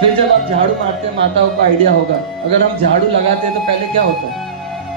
फिर जब आप झाड़ू मारते हैं, माताओं को आइडिया होगा, अगर हम झाड़ू लगाते हैं तो पहले क्या होता है,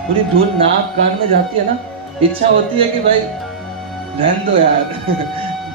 पूरी धूल नाक कान में जाती है ना, इच्छा होती है कि भाई रहने दो यार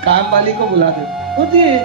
काम वाली को बुला दे, होती है,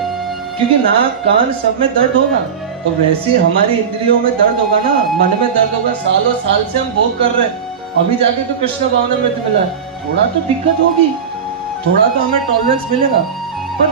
क्योंकि नाक कान सब में दर्द होगा, तो वैसे ही हमारी इंद्रियों में दर्द होगा ना, मन में दर्द होगा, सालों साल से हम भोग कर रहे हैं, अभी जाके तो कृष्ण भावनामृत मिला है, थोड़ा तो दिक्कत होगी, थोड़ा तो हमें टॉलरेंस मिलेगा। पर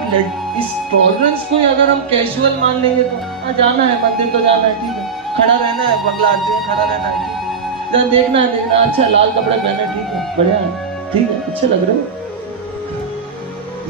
इस टॉलरेंस को अगर हम कैजुअल मान लेंगे तो जाना है मंदिर तो जाना है, ठीक है, खड़ा रहना है बंगला आरती में खड़ा रहना है, ठीक है, देखना है, अच्छा लाल कपड़े पहने, ठीक है, बढ़िया है, ठीक है, अच्छे लग रहे हो,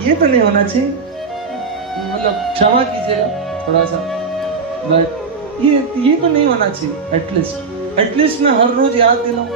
ये तो नहीं होना चाहिए। मतलब क्षमा कीजिएगा थोड़ा सा, बट ये तो नहीं होना चाहिए। एटलीस्ट मैं हर रोज याद दिलाऊं।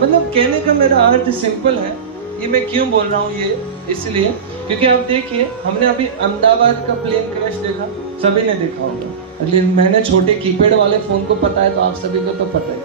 मतलब कहने का मेरा अर्थ सिंपल है। ये मैं क्यों बोल रहा हूँ, ये इसलिए क्योंकि आप देखिए, हमने अभी अहमदाबाद का प्लेन क्रैश देखा, सभी ने देखा होगा। अगले मैंने छोटे कीपैड वाले फोन को पता है, तो आप सभी को तो पता है।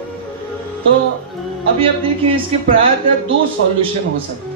तो अभी आप देखिए, इसके प्रायः 2 सॉल्यूशन हो सकते हैं।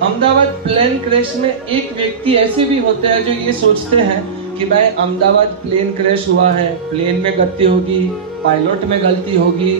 अहमदाबाद प्लेन क्रैश में एक व्यक्ति ऐसे भी होते हैं जो ये सोचते हैं कि भाई अहमदाबाद प्लेन क्रैश हुआ है, प्लेन में गलती होगी, पायलट में गलती होगी,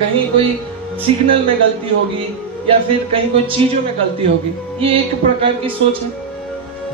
कहीं कोई सिग्नल में गलती होगी, या फिर कहीं कोई चीजों में गलती होगी। ये एक प्रकार की सोच है।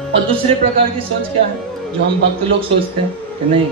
और दूसरे प्रकार की सोच क्या है, जो हम भक्त लोग सोचते हैं कि नहीं,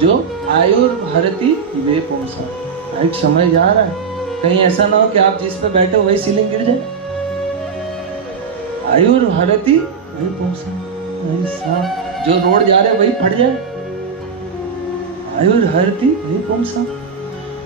जो आयुर्हरति वे पुंसा, एक समय जा रहा है, कहीं ऐसा ना हो कि आप जिस पे बैठे हो वही सीलिंग गिर जाए। आयुर्हरति वे पुंसा, जो रोड जा रहे वही फट जाए। आयुर्हरति वे पुंसा।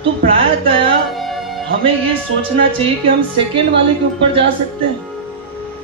तो प्रायतः हमें ये सोचना चाहिए कि हम सेकंड वाले के ऊपर जा सकते हैं,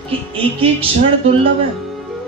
कि एक एक क्षण दुर्लभ है,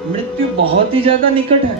मृत्यु बहुत ही ज्यादा निकट है,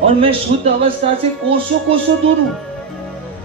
और मैं शुद्ध अवस्था से कोसों कोसों दूर हूं,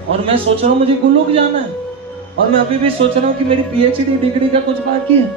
और मैं सोच रहा हूं मुझे गोलोक जाना है, और मैं अभी भी सोच रहा हूं कि मेरी पीएचडी डिग्री का कुछ बाकी है,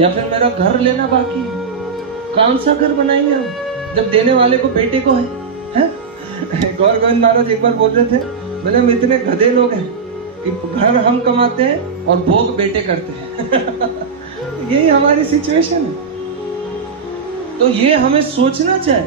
या फिर मेरा घर लेना बाकी है। कौन सा घर बनाएंगे हम, जब देने वाले को बेटे को है? गौर गोविंद महाराज एक बार बोल रहे थे, बोले हम इतने गधे लोग हैं कि घर हम कमाते हैं और भोग बेटे करते हैं। यही हमारी सिचुएशन है। तो ये हमें सोचना चाहिए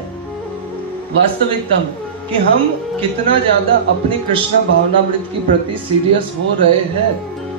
वास्तविकता में कि हम कितना ज्यादा अपनी कृष्ण भावनामृत की प्रति सीरियस हो रहे हैं,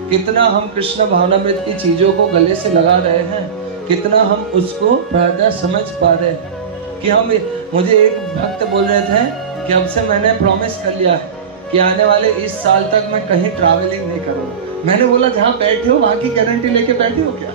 कितना हम कृष्ण भावनामृत की चीजों को गले से लगा रहे हैं, कितना हम उसको प्रायः समझ पा रहे हैं। कि हम, मुझे एक भक्त बोल रहे थे कि अब से मैंने प्रॉमिस कर लिया है कि आने वाले इस साल तक मैं कहीं ट्रैवलिंग नहीं करूंगा। मैंने बोला जहां बैठे हो वहां की गारंटी लेके बैठे हो क्या?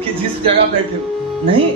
कि जिस जगह बैठे हो, नहीं,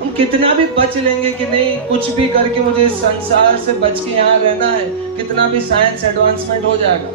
हम कितना भी बच लेंगे कि नहीं, कुछ भी करके मुझे इस संसार से बच के यहाँ रहना है, कितना भी साइंस एडवांसमेंट हो जाएगा,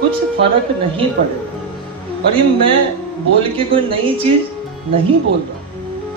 कुछ फर्क नहीं पड़ेगा। और ये मैं बोल के कोई नई चीज नहीं बोल रहा,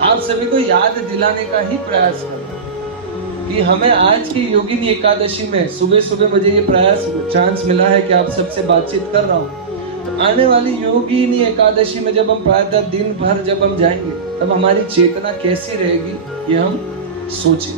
आप सभी को याद दिलाने का ही प्रयास कर रहा हूं कि हमें आज की योगिनी एकादशी में सुबह सुबह मुझे ये प्रयास चांस मिला है कि आप सबसे बातचीत कर रहा हूँ। तो आने वाली योगिनी एकादशी में जब हम प्रातः दिन भर जब हम जाएंगे, तब हमारी चेतना कैसी रहेगी ये हम सोचें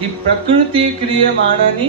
कि प्रकृति क्रियमाणानि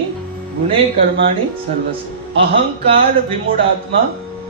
गुणे कर्माणि सर्वस्व अहंकार विमूढ़ात्मा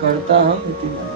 करता हम इति मन्यते।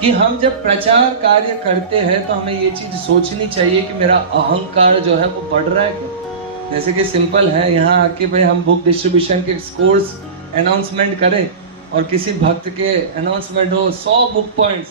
कि हम जब प्रचार कार्य करते हैं तो हमें ये चीज सोचनी चाहिए कि मेरा अहंकार जो है वो बढ़ रहा है क्या? जैसे कि सिंपल है, यहाँ आके भाई हम बुक डिस्ट्रीब्यूशन के कोर्स अनाउंसमेंट करें और किसी भक्त के अनाउंसमेंट हो 100 बुक पॉइंट्स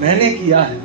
मैंने किया है,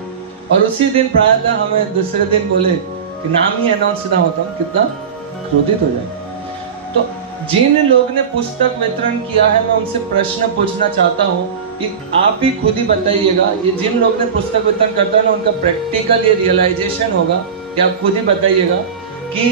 और उसी दिन प्रायः हमें दूसरे दिन बोले कि नाम ही अनाउंस ना होता, हम कितना क्रोधित हो जाए। तो जिन लोग ने पुस्तक वितरण किया है, मैं उनसे प्रश्न पूछना चाहता हूँ कि आप ही खुद ही बताइएगा, ये जिन लोग ने पुस्तक वितरण करता है ना, उनका प्रैक्टिकल ये रियलाइजेशन होगा कि आप खुद ही बताइएगा कि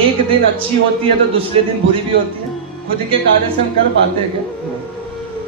एक दिन अच्छी होती है तो दूसरे दिन बुरी भी होती है। खुद के कार्य से हम कर पाते हैं क्या?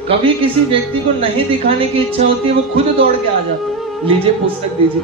कभी किसी व्यक्ति को नहीं दिखाने की इच्छा होती है, वो खुद दौड़ के आ जाता है, लीजिए पुस्तक दीजिए।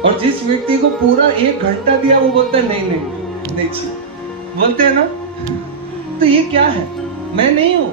और जिस व्यक्ति को पूरा 1 घंटा दिया, वो बोलता है नहीं नहीं नहीं चाहिए, बोलते हैं ना। तो ये क्या है? मैं नहीं हूं,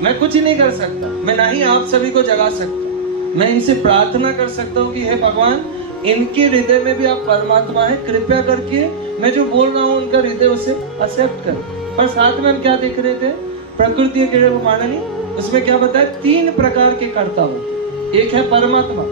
मैं कुछ ही नहीं कर सकता, मैं ना ही आप सभी को जगा सकता। मैं इनसे प्रार्थना कर सकता हूँ कि हे भगवान, इनके हृदय में भी आप परमात्मा है, कृपया करके मैं जो बोल रहा हूँ उनका हृदय उसे एक्सेप्ट कर। पर साथ में हम क्या देख रहे थे, प्रकृति के माननी, उसमें क्या बताया, 3 प्रकार के कर्ता होते। एक है परमात्मा,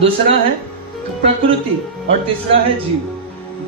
दूसरा है प्रकृति, और तीसरा है जीव।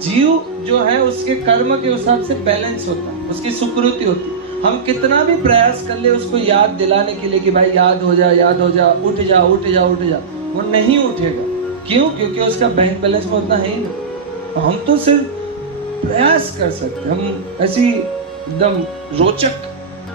जीव जो है उसके कर्म के हिसाब से बैलेंस होता है, उसकी सुकृति होती है। हम कितना भी प्रयास कर ले उसको याद दिलाने के लिए कि भाई याद हो जा, याद हो जा, उठ जा उठ जा उठ जा, वो नहीं उठेगा। क्यों? क्योंकि उसका बैंक बैलेंस में उतना है ही नहीं। हम तो सिर्फ प्रयास कर सकते। हम ऐसी एकदम रोचक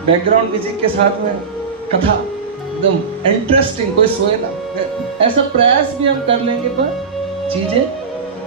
बैकग्राउंड म्यूजिक के साथ में कथा एकदम इंटरेस्टिंग, कोई सोए ना, ऐसा प्रयास भी हम कर लेंगे पर चीजें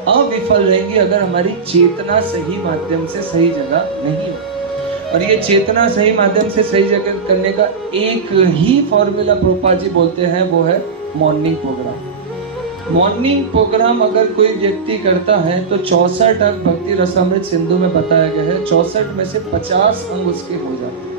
अविफल रहेंगी अगर हमारी चेतना सही माध्यम से सही जगह नहीं हो। और ये चेतना सही माध्यम से सही जगह करने का एक ही फॉर्मूला प्रभुपाद जी बोलते हैं, वो है मॉर्निंग प्रोग्राम। मॉर्निंग प्रोग्राम अगर कोई व्यक्ति करता है तो 64 अंग भक्ति रसामृत सिंधु में बताया गया है, 64 में से 50 अंग उसके हो जाते हैं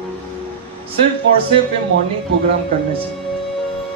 सिर्फ और सिर्फ ये मॉर्निंग प्रोग्राम करने से।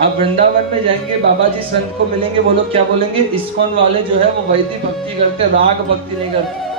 आप वृंदावन में जाएंगे, बाबा जी संत को मिलेंगे, वो लोग क्या बोलेंगे, इस्कॉन वाले जो है वो वैदिक भक्ति करते, राग भक्ति नहीं करते।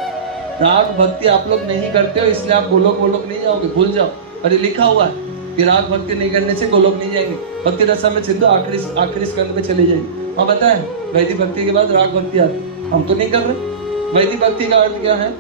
राग भक्ति आप लोग नहीं करते हो इसलिए आप गोलोक नहीं जाओगे, भूल जाओ। और ये लिखा हुआ है कि राग भक्ति नहीं करने से गोलोक नहीं जाएंगे। भक्ति रसामृत सिंधु आखिरी स्कंद में चले जाएंगे। हाँ पता है, वैदिक भक्ति के बाद राग भक्ति आती, हम तो नहीं कर रहे। वैदिक भक्ति का अर्थ क्या है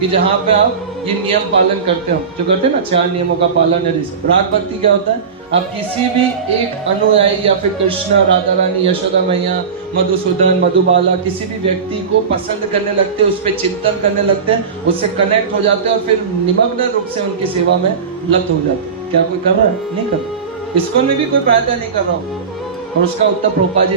कि जहाँ पे आप ये नियम पालन करते हो, जो करते हैं ना 4 नियमों का पालन है। राग भक्ति क्या होता है, आप किसी भी एक अनुयायी या फिर कृष्ण, राधा रानी, यशोदा मैया, मधुसूदन, मधुबाला, किसी भी व्यक्ति को पसंद करने लगते हैं, उस पर चिंतन करने लगते हैं, उससे कनेक्ट हो जाते हैं और फिर निमग्न रूप से उनकी सेवा में लत हो जाते हैं। क्या कोई कर रहा है? नहीं कर रहा। इसको में भी कोई फायदा नहीं कर रहा हूँ। और उसका उत्तर प्रभुपाद जी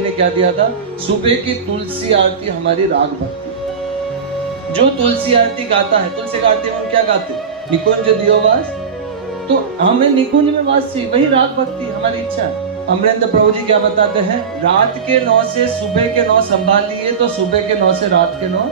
ने क्या दिया था, सुबह की तुलसी आरती हमारी राग भक्ति। जो तुलसी आरती गाता है, तुलसी आरती में क्या गाते, निकुंज दियोवास, तो हमें निकुंज में वास चाहिए, वही राग भक्ति हमारी इच्छा है। अमरेंद्र प्रभु जी क्या बताते हैं, रात के 9 से सुबह के 9 संभाल लिए तो सुबह के 9 से रात के 9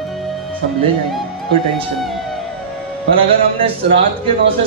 संभले जाएंगे, कोई टेंशन नहीं। पर अगर हमने रात के 9 से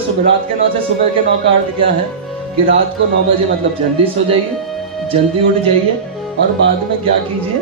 सुबह के 9 का अर्थ क्या है कि रात को 9 बजे मतलब जल्दी सो जाइए, जल्दी उठ जाइए और बाद में क्या कीजिए,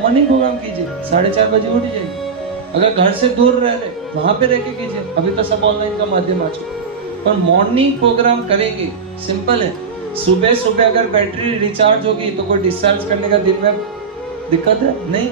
मॉर्निंग प्रोग्राम कीजिए, 4:30 बजे उठ जाइए। अगर घर से दूर रह रहे वहां पे रह के कीजिए, अभी तो सब ऑनलाइन का माध्यम आ चुका, पर मॉर्निंग प्रोग्राम करेंगे। सिंपल है, सुबह सुबह अगर बैटरी रिचार्ज होगी तो कोई डिस्चार्ज करने का दिन में दिक्कत है नहीं।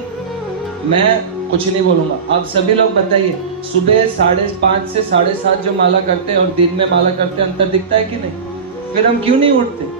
मैं कुछ नहीं बोलूंगा, आप सभी लोग बताइए, सुबह 5:30 से 7:30 जो माला करते हैं और दिन में माला करते हैं, अंतर दिखता है कि नहीं? फिर हम क्यों नहीं उठते?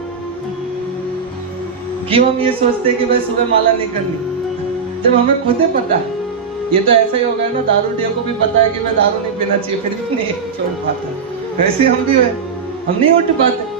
क्यों हम ये सोचते हैं कि भाई सुबह माला नहीं करनी, जब हमें खुद ही पता है। ये तो ऐसा ही हो गया ना, दारू डियो को भी पता है कि मैं दारू नहीं पीना चाहिए, फिर भी नहीं छोड़ पाता। वैसे हम भी हुए, हम नहीं उठ पाते।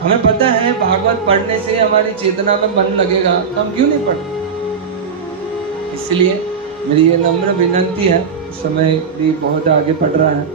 हमें पता है भागवत पढ़ने से हमारी चेतना में मन लगेगा, तो हम क्यों नहीं पढ़ते? इसलिए मेरी ये नम्र विनंती है, समय भी बहुत आगे बढ़ रहा है,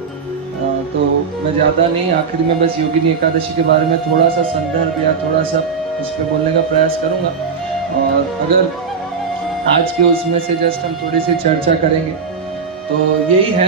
तो मैं ज्यादा नहीं, आखिरी में बस योगिनी एकादशी के बारे में थोड़ा सा संदर्भ या थोड़ा सा उस पर बोलने का प्रयास करूंगा। और अगर आज के उसमें से जस्ट हम थोड़ी सी चर्चा करेंगे तो यही है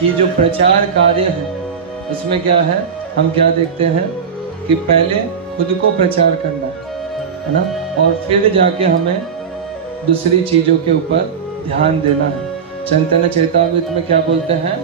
कि जो प्रचार कार्य है उसमें क्या है, हम क्या देखते हैं कि पहले खुद को प्रचार करना है ना, और फिर जाके हमें दूसरी चीजों के ऊपर ध्यान देना है। चैतन्य चैतामृत में क्या बोलते हैं,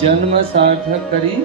जन्म सार्थक करी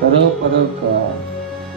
करो परोपकार।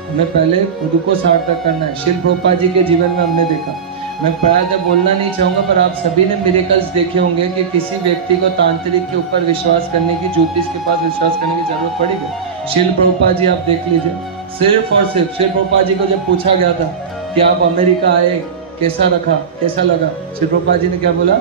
हमें पहले खुद को सार्थक करना है। श्रील प्रभुपाद जी के जीवन में हमने देखा, मैं प्रायः बोलना नहीं चाहूंगा पर आप सभी ने मिरेकल्स देखे होंगे कि किसी व्यक्ति को तांत्रिक के ऊपर विश्वास करने की, ज्योतिष के पास विश्वास करने की जरूरत पड़ी है। श्रील प्रभुपाद जी आप देख लीजिए, सिर्फ और सिर्फ श्रील प्रभुपाद जी को जब पूछा गया था कि आप अमेरिका आए, कैसा रखा, कैसा लगा, श्रील प्रभुपाद जी ने क्या बोला,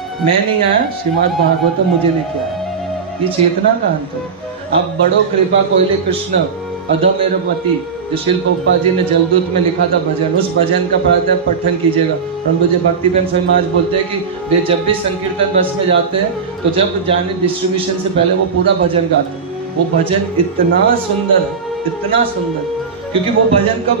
मैं नहीं आया, श्रीमद् भागवतम मुझे लेके आया। ये चेतना का अंतर है। अब बड़ो कृपा कोयले कृष्ण अधम एरमती, जो श्रील प्रभुपाद जी ने जलदूत में लिखा था भजन, उस भजन का प्रातः पठन कीजिएगा। परंतु जो भक्ति प्रेम स्वामी महाराज बोलते हैं कि वे जब भी संकीर्तन बस में जाते हैं तो जब जाने डिस्ट्रीब्यूशन से पहले वो पूरा भजन गाते हैं। वो भजन इतना सुंदर है, इतना सुंदर, क्योंकि वो भजन कब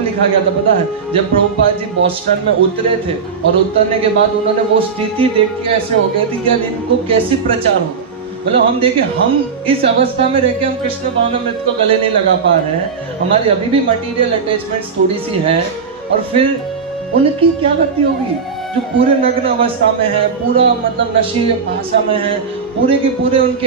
लिखा गया था पता है, जब प्रभुपाद जी बॉस्टन में उतरे थे और उतरने के बाद उन्होंने वो स्थिति देख के ऐसे हो गए थे कि यार इनको कैसे प्रचार होगा। मतलब हम देखें, हम इस अवस्था में रह के हम कृष्ण भावनामृत को गले नहीं लगा पा रहे हैं, हमारी अभी भी मटेरियल अटैचमेंट्स थोड़ी सी है, और फिर उनकी क्या गति होगी जो पूरे नग्न अवस्था में है, पूरा मतलब नशीले भाषा में है, पूरे के पूरे उनके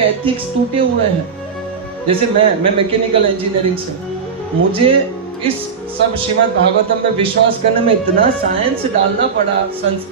एथिक्स टूटे हुए हैं। जैसे मैं मैकेनिकल इंजीनियरिंग से, मुझे इस सब श्रीमद् भागवतम में विश्वास करने में इतना साइंस डालना पड़ा,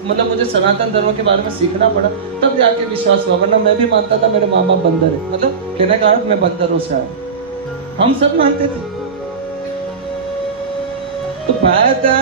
मतलब मुझे सनातन धर्म के बारे में सीखना पड़ा, तब जाके विश्वास हुआ। वरना मैं भी मानता था मेरे माँ बाप बंदर है, मतलब कहने का अर्थ मैं बंदरों से आया, हम सब मानते थे। तो प्रायतः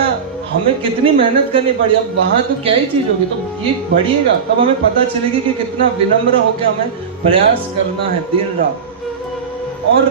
हमें कितनी मेहनत करनी पड़ी, अब वहां तो क्या ही चीज होगी, तो ये बढ़िएगा तब हमें पता चलेगी कि कितना विनम्र होकर हमें प्रयास करना है दिन रात। और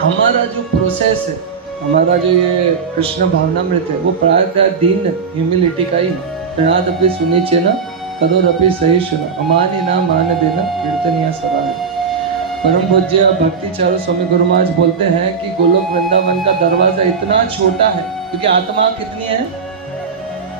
हमारा जो प्रोसेस है, हमारा जो ये कृष्ण भावनामृत है, वो प्रायतः दीन ह्यूमिलिटी का ही है। प्रणाद अपनी सुनी चेना करो रपी सही सुना, अमानी ना मान देना कीर्तनिया सभा है। परम पूज्य भक्ति चारू स्वामी गुरु महाराज बोलते हैं कि गोलोक वृंदावन का दरवाजा इतना छोटा है क्योंकि आत्मा कितनी है,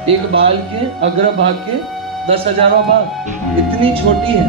एक बाल के अग्र भाग के 10,000 भाग, इतनी छोटी है,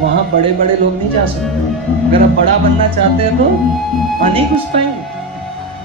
वहां बड़े बड़े लोग नहीं जा सकते। अगर आप बड़ा बनना चाहते हैं तो नहीं घुस पाएंगे।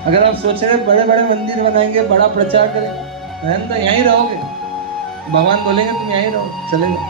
अगर आप सोच रहे बड़े बड़े मंदिर बनाएंगे, बड़ा प्रचार करेंगे, तो यहीं रहोगे, भगवान बोलेंगे तुम यहीं रहो, चलेगा,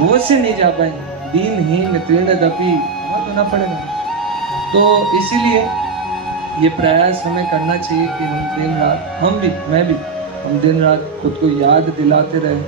वो से नहीं जा पाएंगे। दीनहीन तृणदपि होना पड़ेगा। तो इसीलिए ये प्रयास हमें करना चाहिए कि हम दिन रात, हम भी, मैं भी, हम दिन रात खुद को याद दिलाते रहे,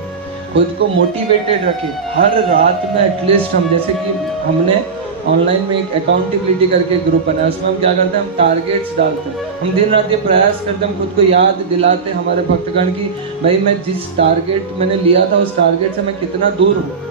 खुद को मोटिवेटेड रखें। हर रात में एटलीस्ट हम, जैसे कि हमने ऑनलाइन में एक अकाउंटेबिलिटी करके ग्रुप बनाया, उसमें हम क्या करते हैं, हम टारगेट्स डालते हैं, हम दिन रात ये प्रयास करते हैं, हम खुद को याद दिलाते हैं हमारे भक्तगण की भाई मैं जिस टारगेट मैंने लिया था उस टारगेट से मैं कितना दूर हूँ,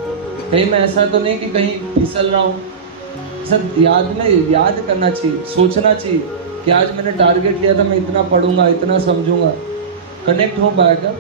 कहीं मैं ऐसा तो नहीं कि कहीं फिसल रहा हूँ। सर याद करना चाहिए, सोचना चाहिए कि आज मैंने टारगेट लिया था, मैं इतना पढ़ूंगा, इतना समझूंगा, कनेक्ट हो पाएगा।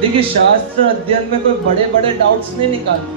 देखिए शास्त्र अध्ययन में कोई बड़े बड़े डाउट्स नहीं निकाले।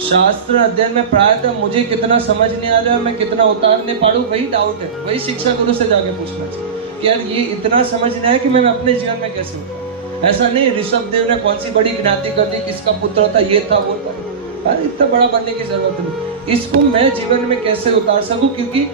शास्त्र अध्ययन में प्रायतः मुझे कितना समझ नहीं आ रहा है, मैं कितना उतार नहीं पाड़ू, वही डाउट है। वही शिक्षा गुरु से जाके पूछना चाहिए कि यार ये इतना समझ नहीं आया कि मैं अपने जीवन में कैसे उतारूं। ऐसा नहीं ऋषभ देव ने कौन सी बड़ी ज्ञाति कर दी, किसका पुत्र था, ये था वो था, अरे इतना बड़ा बनने की जरूरत नहीं। इसको मैं जीवन में कैसे उतार सकूं, क्योंकि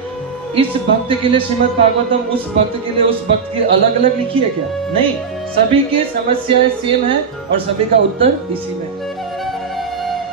इस भक्त के लिए श्रीमद् भागवतम, उस भक्त के लिए उस भक्त की अलग अलग लिखी है क्या? नहीं, सभी की समस्याएं सेम है और सभी का उत्तर इसी में है।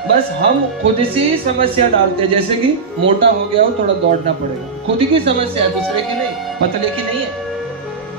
बस हम खुद से ही समस्या डालते हैं, जैसे कि मोटा हो गया हो थोड़ा दौड़ना पड़ेगा, खुद की समस्या है, दूसरे की नहीं, पतले की नहीं है।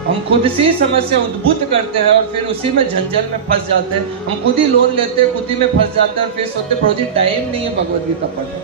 हम खुद से ही समस्या उद्भूत करते हैं और फिर उसी में झंझल में फंस जाते हैं। हम खुद ही लोन लेते हैं, खुद ही में फंस जाते हैं और फिर सोचते प्रभु जी टाइम नहीं है भगवत गीता पढ़ने,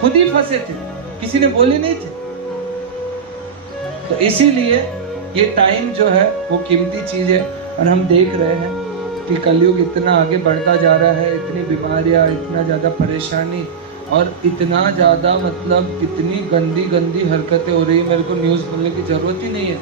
खुद ही फंसे थे, किसी ने बोले नहीं थे। तो इसीलिए ये टाइम जो है वो कीमती चीज है। और हम देख रहे हैं कि कलयुग इतना आगे बढ़ता जा रहा है, इतनी बीमारियां, इतना ज्यादा परेशानी और इतना ज्यादा मतलब इतनी गंदी गंदी हरकतें हो रही है, मेरे को न्यूज बोलने की जरूरत ही नहीं है।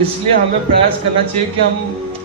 इसलिए हमें प्रयास करना चाहिए कि हम,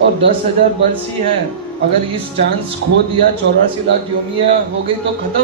और 10,000 वर्ष ही है, अगर इस चांस खो दिया, 84 लाख योनियां हो गई तो खत्म,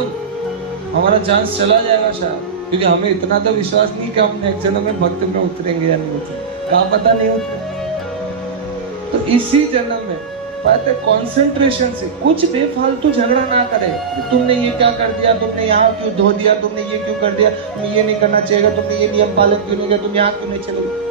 हमारा चांस चला जाएगा शायद। क्योंकि हमें इतना तो विश्वास नहीं कि हम नेक्स्ट जन्म में भक्त में उतरेंगे या नहीं उतरेंगे, क्या पता नहीं उतरे। तो इसी जन्म में बात है कंसंट्रेशन से, कुछ बेफालतू झगड़ा ना करे, तुमने ये क्या कर दिया, तुमने यहाँ क्यों धो दिया, तुमने ये क्यों कर दिया, तुम्हें ये नहीं करना चाहिए, तुमने ये नियम पालन क्यों नहीं किया, तुम यहाँ क्यों नहीं चले।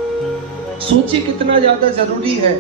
सोचिए कितना ज्यादा जरूरी है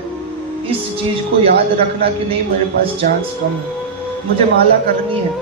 इस चीज को याद रखना कि नहीं मेरे पास चांस कम है, मुझे माला करनी है,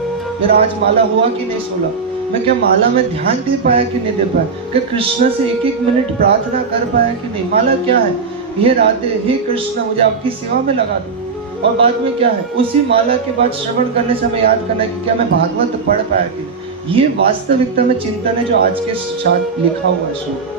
मेरा आज माला हुआ कि नहीं 16, मैं क्या माला में ध्यान दे पाया कि नहीं दे पाया, क्या कृष्ण से एक एक मिनट प्रार्थना कर पाया कि नहीं। माला क्या है, हे राधे, हे कृष्ण मुझे आपकी सेवा में लगा दो। और बाद में क्या है, उसी माला के बाद श्रवण करने से हमें याद करना है कि क्या मैं भागवत पढ़ पाया कि। ये वास्तविकता में चिंतन है जो आज के साथ लिखा हुआ है श्लोक,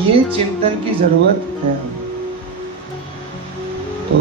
ये चिंतन की जरूरत है। तो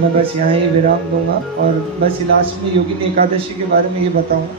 मैं बस यहाँ ही विराम दूंगा और बस लास्ट में योगिनी एकादशी के बारे में ये बताऊंगा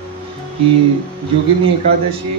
कि योगिनी एकादशी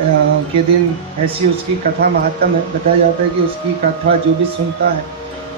के दिन ऐसी उसकी कथा महात्म है। बताया जाता है कि उसकी कथा जो भी सुनता है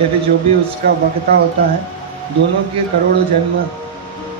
या फिर जो भी उसका वक्ता होता है, दोनों के करोड़ों जन्म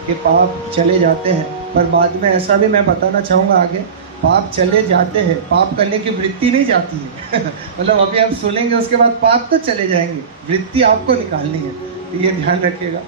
के पाप चले जाते हैं। पर बाद में ऐसा भी मैं बताना चाहूँगा आगे, पाप चले जाते हैं, पाप करने की वृत्ति नहीं जाती है मतलब अभी आप सुनेंगे उसके बाद पाप तो चले जाएंगे, वृत्ति आपको निकालनी है, तो ये ध्यान रखिएगा।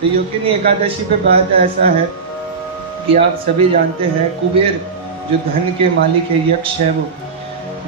तो योगिनी एकादशी पे बात ऐसा है कि आप सभी जानते हैं कुबेर जो धन के मालिक है, यक्ष है,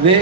वे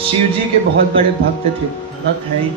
शिव जी के बहुत बड़े भक्त थे, भक्त है ही,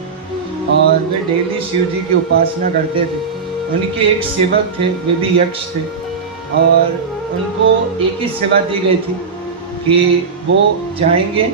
और वे डेली शिव जी की उपासना करते थे। उनके एक सेवक थे, वे भी यक्ष थे, और उनको एक ही सेवा दी गई थी कि वो जाएंगे,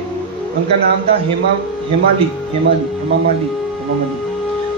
उनका नाम था हेमाली,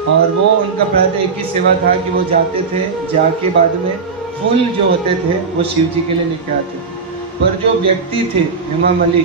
और वो उनका प्रायः एक ही सेवा था कि वो जाते थे, जाके बाद में फूल जो होते थे वो शिव जी के लिए लेके आते थे। पर जो व्यक्ति थे हेमामली,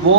वो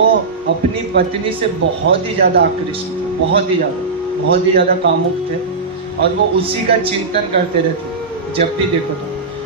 अपनी पत्नी से बहुत ही ज़्यादा आकृष्ट थे, बहुत ही ज़्यादा कामुक थे, और वो उसी का चिंतन करते रहते जब भी देखो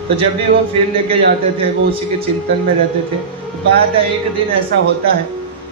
तो जब भी वो फिर लेके जाते थे वो उसी के चिंतन में रहते थे। बाद एक दिन ऐसा होता है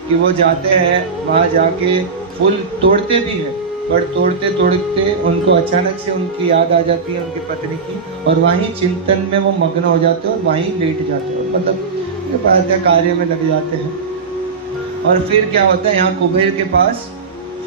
कि वो जाते हैं वहाँ जाके फूल तोड़ते भी हैं, पर तोड़ते तोड़ते उनको अचानक से उनकी याद आ जाती है उनकी पत्नी की, और वहीं चिंतन में वो मग्न हो जाते हैं और वहीं लेट जाते हैं, मतलब ये बात है कार्य में लग जाते हैं। और फिर क्या होता है, यहाँ कुबेर के पास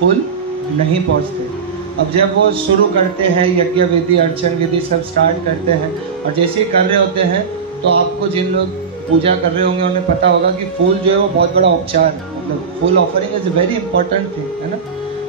फूल नहीं पहुँचते। अब जब वो शुरू करते हैं यज्ञ विधि अर्चन विधि सब स्टार्ट करते हैं, और जैसे ही कर रहे होते हैं तो आपको जिन लोग पूजा कर रहे होंगे उन्हें पता होगा कि फूल जो है वो बहुत बड़ा उपचार है, मतलब phool offering is very important thing, है ना।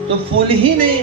तो फूल ही नहीं,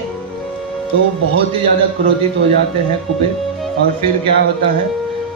तो बहुत ही ज़्यादा क्रोधित हो जाते हैं कुबेर। और फिर क्या होता है,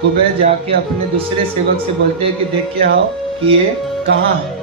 कुबेर जाके अपने दूसरे सेवक से बोलते हैं कि देख के आओ कि ये कहाँ है।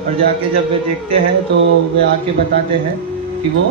और जाके जब वे देखते हैं तो वे आके बताते हैं कि वो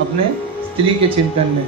अपने स्त्री के चिंतन में,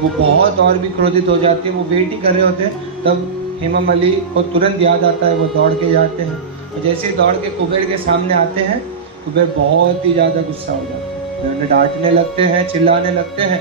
वो बहुत और भी क्रोधित हो जाती है। वो वेट ही कर रहे होते हैं, तब हेमामली को तुरंत याद आता है, वो दौड़ के जाते हैं। और जैसे ही दौड़ के कुबेर के सामने आते हैं, कुबेर बहुत ही ज़्यादा गुस्सा हो जाता है, उन्हें डांटने लगते हैं, चिल्लाने लगते हैं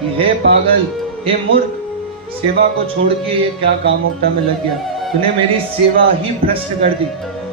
कि हे पागल, हे मूर्ख, सेवा को छोड़ के ये क्या कामुकता में लग गया, तूने मेरी सेवा ही भ्रष्ट कर दी।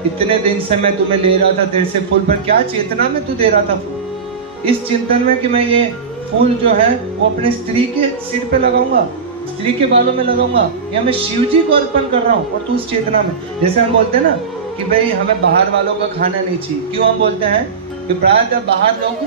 इतने दिन से मैं तुम्हें ले रहा था तेरे से फूल, पर क्या चेतना में तू दे रहा था फूल, इस चिंतन में कि मैं ये फूल जो है वो अपने स्त्री के सिर पे लगाऊंगा, स्त्री के बालों में लगाऊंगा, या मैं शिव जी को अर्पण कर रहा हूँ, और तू उस चेतना में। जैसे हम बोलते हैं ना कि भाई हमें बाहर वालों का खाना नहीं चाहिए, क्यों हम बोलते हैं कि प्रायः बाहर लोग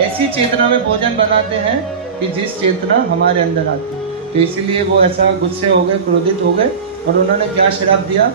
ऐसी चेतना में भोजन बनाते हैं कि जिस चेतना हमारे अंदर आती है। तो इसीलिए वो ऐसा गुस्से हो गए, क्रोधित हो गए, और उन्होंने क्या श्राप दिया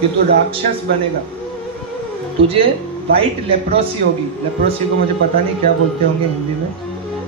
कि तू राक्षस बनेगा, तुझे वाइट लेप्रोसी होगी। लेप्रोसी को मुझे पता नहीं क्या बोलते होंगे हिंदी में,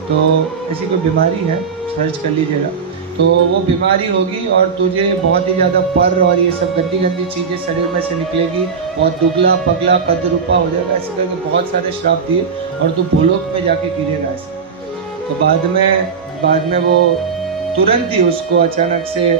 तो ऐसी कोई बीमारी है, सर्च कर लीजिएगा। तो वो बीमारी होगी और तुझे बहुत ही ज़्यादा पर और ये सब गंदी गंदी चीज़ें शरीर में से निकलेगी, बहुत दुबला पगला कद रूपा हो जाएगा, ऐसे करके बहुत सारे श्राप दिए, और तू भूलोक में जाके गिरेगा ऐसे। तो बाद में वो तुरंत ही उसको अचानक से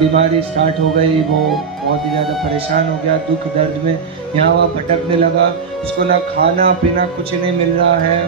बीमारी स्टार्ट हो गई, वो बहुत ही ज़्यादा परेशान हो गया, दुख दर्द में यहाँ वहाँ भटकने लगा, उसको ना खाना पीना कुछ नहीं मिल रहा है,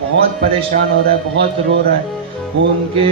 बहुत परेशान हो रहा है, बहुत रो रहा है। वो उनके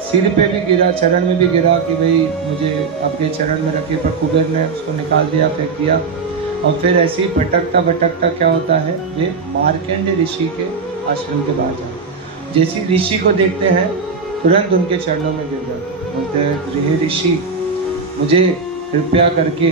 सिर पे भी गिरा, चरण में भी गिरा कि भाई मुझे अपने चरण में रखिए, पर कुबेर ने उसको निकाल दिया, फेंक दिया। और फिर ऐसे ही भटकता भटकता क्या होता है, वे मार्कंडेय ऋषि के आश्रम के बाहर जाते हैं। जैसे ऋषि को देखते हैं तुरंत उनके चरणों में गिर जाते हैं, बोलते हैं हे ऋषि, मुझे कृपया करके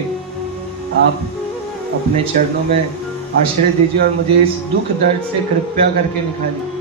आप अपने चरणों में आश्रय दीजिए और मुझे इस दुख दर्द से कृपया करके निकालिए।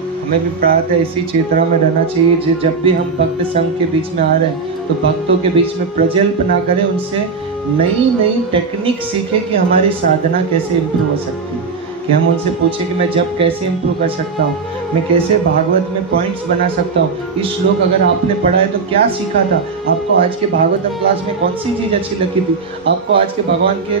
हमें भी प्रार्थना इसी चेतना में रहना चाहिए, जब भी हम भक्त संघ के बीच में आ रहे हैं तो भक्तों के बीच में प्रजल्प ना करें, उनसे नई नई टेक्निक सीखें कि हमारी साधना कैसे इम्प्रूव हो सकती है, कि हम उनसे पूछें कि मैं जब कैसे इम्प्रूव कर सकता हूँ, मैं कैसे भागवत में पॉइंट्स बना सकता हूँ। इस श्लोक अगर आपने पढ़ा है तो क्या सीखा था, आपको आज के भागवतम क्लास में कौन सी चीज़ अच्छी लगी थी, आपको आज के भगवान के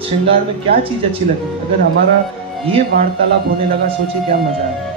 श्रृंगार में क्या चीज़ अच्छी लगी थी। अगर हमारा ये वार्तालाप होने लगा, सोचिए क्या मजा है।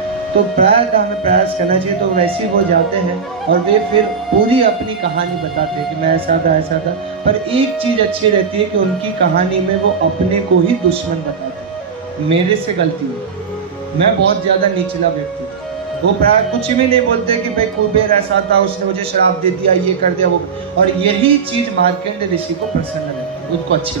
तो प्रायः हमें प्रयास करना चाहिए। तो वैसे वो जाते हैं और वे फिर पूरी अपनी कहानी बताते हैं कि मैं ऐसा था, पर एक चीज़ अच्छी रहती है कि उनकी कहानी में वो अपने को ही दुश्मन बताते हैं, मेरे से गलती हुई, मैं बहुत ज़्यादा निचला व्यक्ति था। वो प्रायः कुछ भी नहीं बोलते कि भाई कुबेर ऐसा था, उसने मुझे श्राप दे दिया, ये कर दिया वो, और यही चीज़ मार्कंडेय ऋषि को प्रसन्न लगती है, उनको अच्छी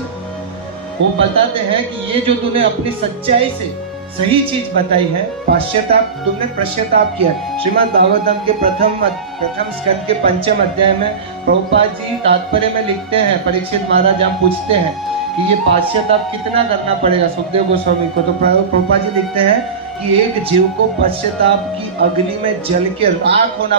लगती। वो बताते हैं कि ये जो तूने अपनी सच्चाई से सही चीज बताई है, पश्चाताप, तुमने पश्चाताप किया। श्रीमद् भागवतम के प्रथम स्कंद के 5वें अध्याय में प्रभुपाद जी तात्पर्य में लिखते हैं, परीक्षित महाराज हम पूछते हैं कि ये पश्चाताप कितना करना पड़ेगा सुखदेव गोस्वामी को, तो प्रभुपाद जी लिखते हैं कि एक जीव को पश्चाताप की अग्नि में जल के राख होना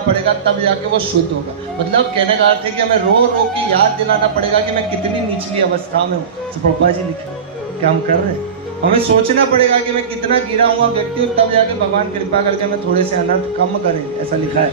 पड़ेगा, तब जाके वो शुद्ध होगा। मतलब कहने का अर्थ है कि हमें रो रो के याद दिलाना पड़ेगा कि मैं कितनी निचली अवस्था में हूँ। तो प्रभुपाद जी लिखे क्या हम कर रहे हैं, हमें सोचना पड़ेगा कि मैं कितना गिरा हुआ व्यक्ति हूँ, तब जाके भगवान कृपा करके मैं थोड़े से अनर्थ कम करेंगे, ऐसा लिखा है।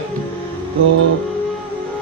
तो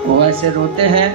वो ऐसे रोते हैं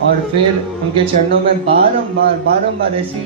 और फिर उनके चरणों में बारंबार ऐसी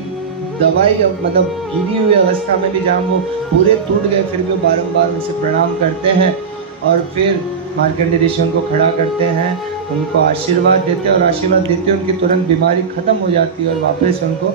दवाई, मतलब गिरी हुई अवस्था में भी जहाँ वो पूरे टूट गए, फिर भी वो बारंबार उनसे प्रणाम करते हैं। और फिर मार्कंडेय ऋषि उनको खड़ा करते हैं, उनको आशीर्वाद देते हैं, और आशीर्वाद देते उनकी तुरंत बीमारी खत्म हो जाती है और वापस उनको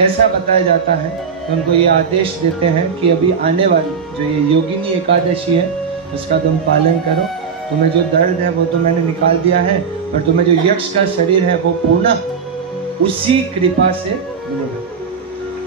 ऐसा बताया जाता है, उनको ये आदेश देते हैं कि अभी आने वाली जो ये योगिनी एकादशी है उसका तुम पालन करो। तुम्हें जो दर्द है वो तो मैंने निकाल दिया है, पर तुम्हें जो यक्ष का शरीर है वो पुनः उसी कृपा से मिलेगा।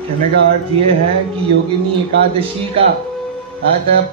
कहने का अर्थ ये है कि योगिनी एकादशी का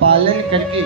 पालन करके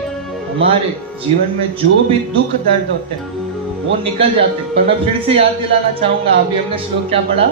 हमारे जीवन में जो भी दुख दर्द होते हैं वो निकल जाते हैं। पर मैं फिर से याद दिलाना चाहूंगा, अभी हमने श्लोक क्या पढ़ा?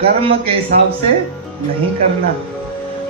कर्म के हिसाब से नहीं करना,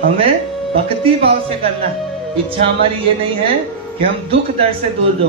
हमें भक्ति भाव से करना है। इच्छा हमारी ये नहीं है कि हम दुख दर्द से दूर दो,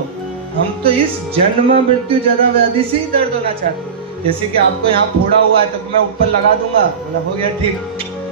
हम तो इस जन्म मृत्यु जरा व्याधि से ही दर्द होना चाहते हैं। जैसे कि आपको यहाँ फोड़ा हुआ है तो मैं ऊपर लगा दूंगा, मतलब हो गया ठीक,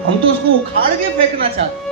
हम तो उसको उखाड़ के फेंकना चाहते हैं।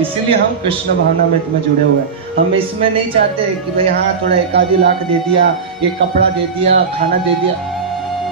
इसीलिए हम कृष्ण भावना में जुड़े हुए हैं। हम इसमें नहीं चाहते कि भाई हाँ थोड़ा 1 लाख दे दिया, एक कपड़ा दे दिया, खाना दे दिया।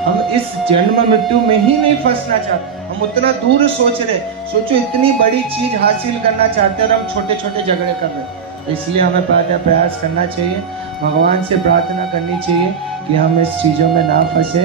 हम इस जन्म मृत्यु में ही नहीं फंसना चाहते। हम उतना दूर सोच रहे, सोचो इतनी बड़ी चीज हासिल करना चाहते हैं और हम छोटे छोटे झगड़े कर रहे हैं। तो इसलिए हमें प्रयास करना चाहिए, भगवान से प्रार्थना करनी चाहिए कि हम इस चीज़ों में ना फंसे।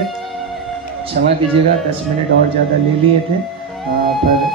क्षमा कीजिएगा 10 मिनट और ज़्यादा ले लिए थे, पर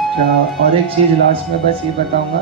और एक चीज़ लास्ट में बस ये बताऊंगा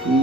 कि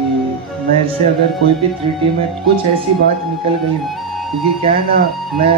मेरे से अगर कोई भी त्रुटि में कुछ ऐसी बात निकल गई हो, क्योंकि क्या है ना, मैं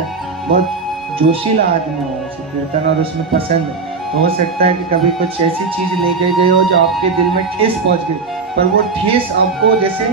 बहुत जोशीला आदमी हूँ कीर्तन और उसमें पसंद है, तो हो सकता है कि कभी कुछ ऐसी चीज़ लेके गई हो जो आपके दिल में ठेस पहुँच गई, पर वो ठेस आपको जैसे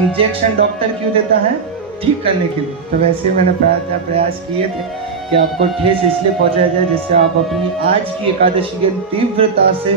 इंजेक्शन डॉक्टर क्यों देता है? ठीक करने के लिए। तो वैसे मैंने प्रयास किए थे कि आपको ठेस इसलिए पहुंचाया जाए जिससे आप अपनी आज की एकादशी के तीव्रता से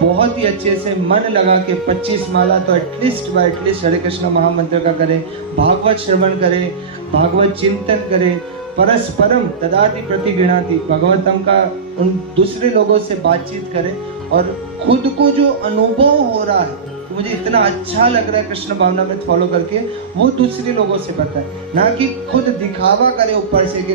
बहुत ही अच्छे से मन लगा के 25 माला तो एटलीस्ट हरे कृष्ण महामंत्र का करें, भागवत श्रवण करें, भागवत चिंतन करें, परस्परम ददाति प्रतिगृणाति, भगवतम का उन दूसरे लोगों से बातचीत करें और खुद को जो अनुभव हो रहा है तो मुझे इतना अच्छा लग रहा है कृष्ण भावना में फॉलो करके, वो दूसरे लोगों से बताए, ना कि खुद दिखावा करे ऊपर से कि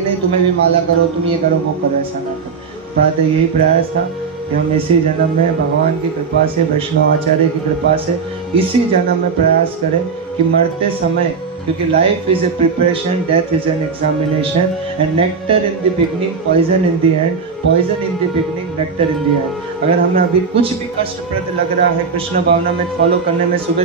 नहीं तुम्हें भी माला करो, तुम ये करो वो करो, ऐसा ना करो। बात यही प्रयास था कि हम इसी जन्म में भगवान की कृपा से, वैष्णव आचार्य की कृपा से इसी जन्म में प्रयास करें कि मरते समय, क्योंकि life is a preparation, death is an examination, and nectar in the beginning, poison in the end, poison in the beginning, nectar in the end. अगर हमें अभी कुछ भी कष्टप्रद लग रहा है कृष्ण भावना में फॉलो करने में, सुबह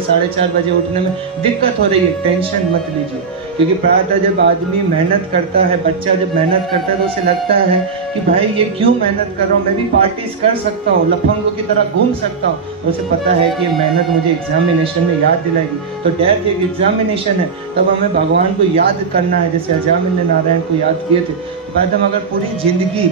4:30 बजे उठने में दिक्कत हो रही है, टेंशन मत लीजिए, क्योंकि प्रायतः जब आदमी मेहनत करता है, बच्चा जब मेहनत करता है तो उसे लगता है कि भाई ये क्यों मेहनत कर रहा हूँ, मैं भी पार्टीज कर सकता हूँ, लफंगों की तरह घूम सकता हूँ। उसे पता है कि ये मेहनत मुझे एग्जामिनेशन में याद दिलाएगी। तो डेथ एक एग्जामिनेशन है, तब हमें भगवान को याद करना है, जैसे अजामिल नारायण को याद किए थे। तो हम अगर पूरी जिंदगी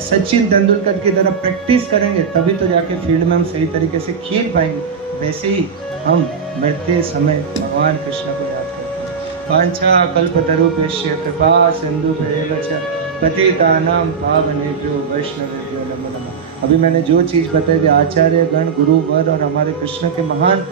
सचिन तेंदुलकर की तरह प्रैक्टिस करेंगे तभी तो जाके फील्ड में हम सही तरीके से खेल पाएंगे। वैसे ही हम मरते समय भगवान कृष्ण को याद करते हैं। वांछा कल्पतरुभ्यश्च कृपा सिन्धुभ्येव च पतितानां पावनेभ्यो वैष्णवेभ्यो नमो नमः। अभी मैंने जो चीज बताई थी, आचार्य गण, गुरु वर और हमारे कृष्ण के महान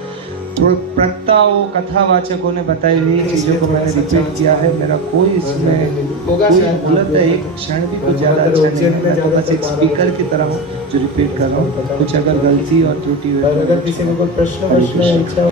प्रवक्ताओं, कथावाचकों ने बताई हुई चीजों को मैंने रिपीट किया है। मेरा कोई इसमें गलत है एक क्षण भी कुछ ज्यादा अच्छा नहीं है। मैं तो बस एक स्पीकर की तरह हूँ जो रिपीट कर रहा हूँ। कुछ अगर गलती और त्रुटि हुई, अगर किसी में कोई प्रश्न है, इच्छा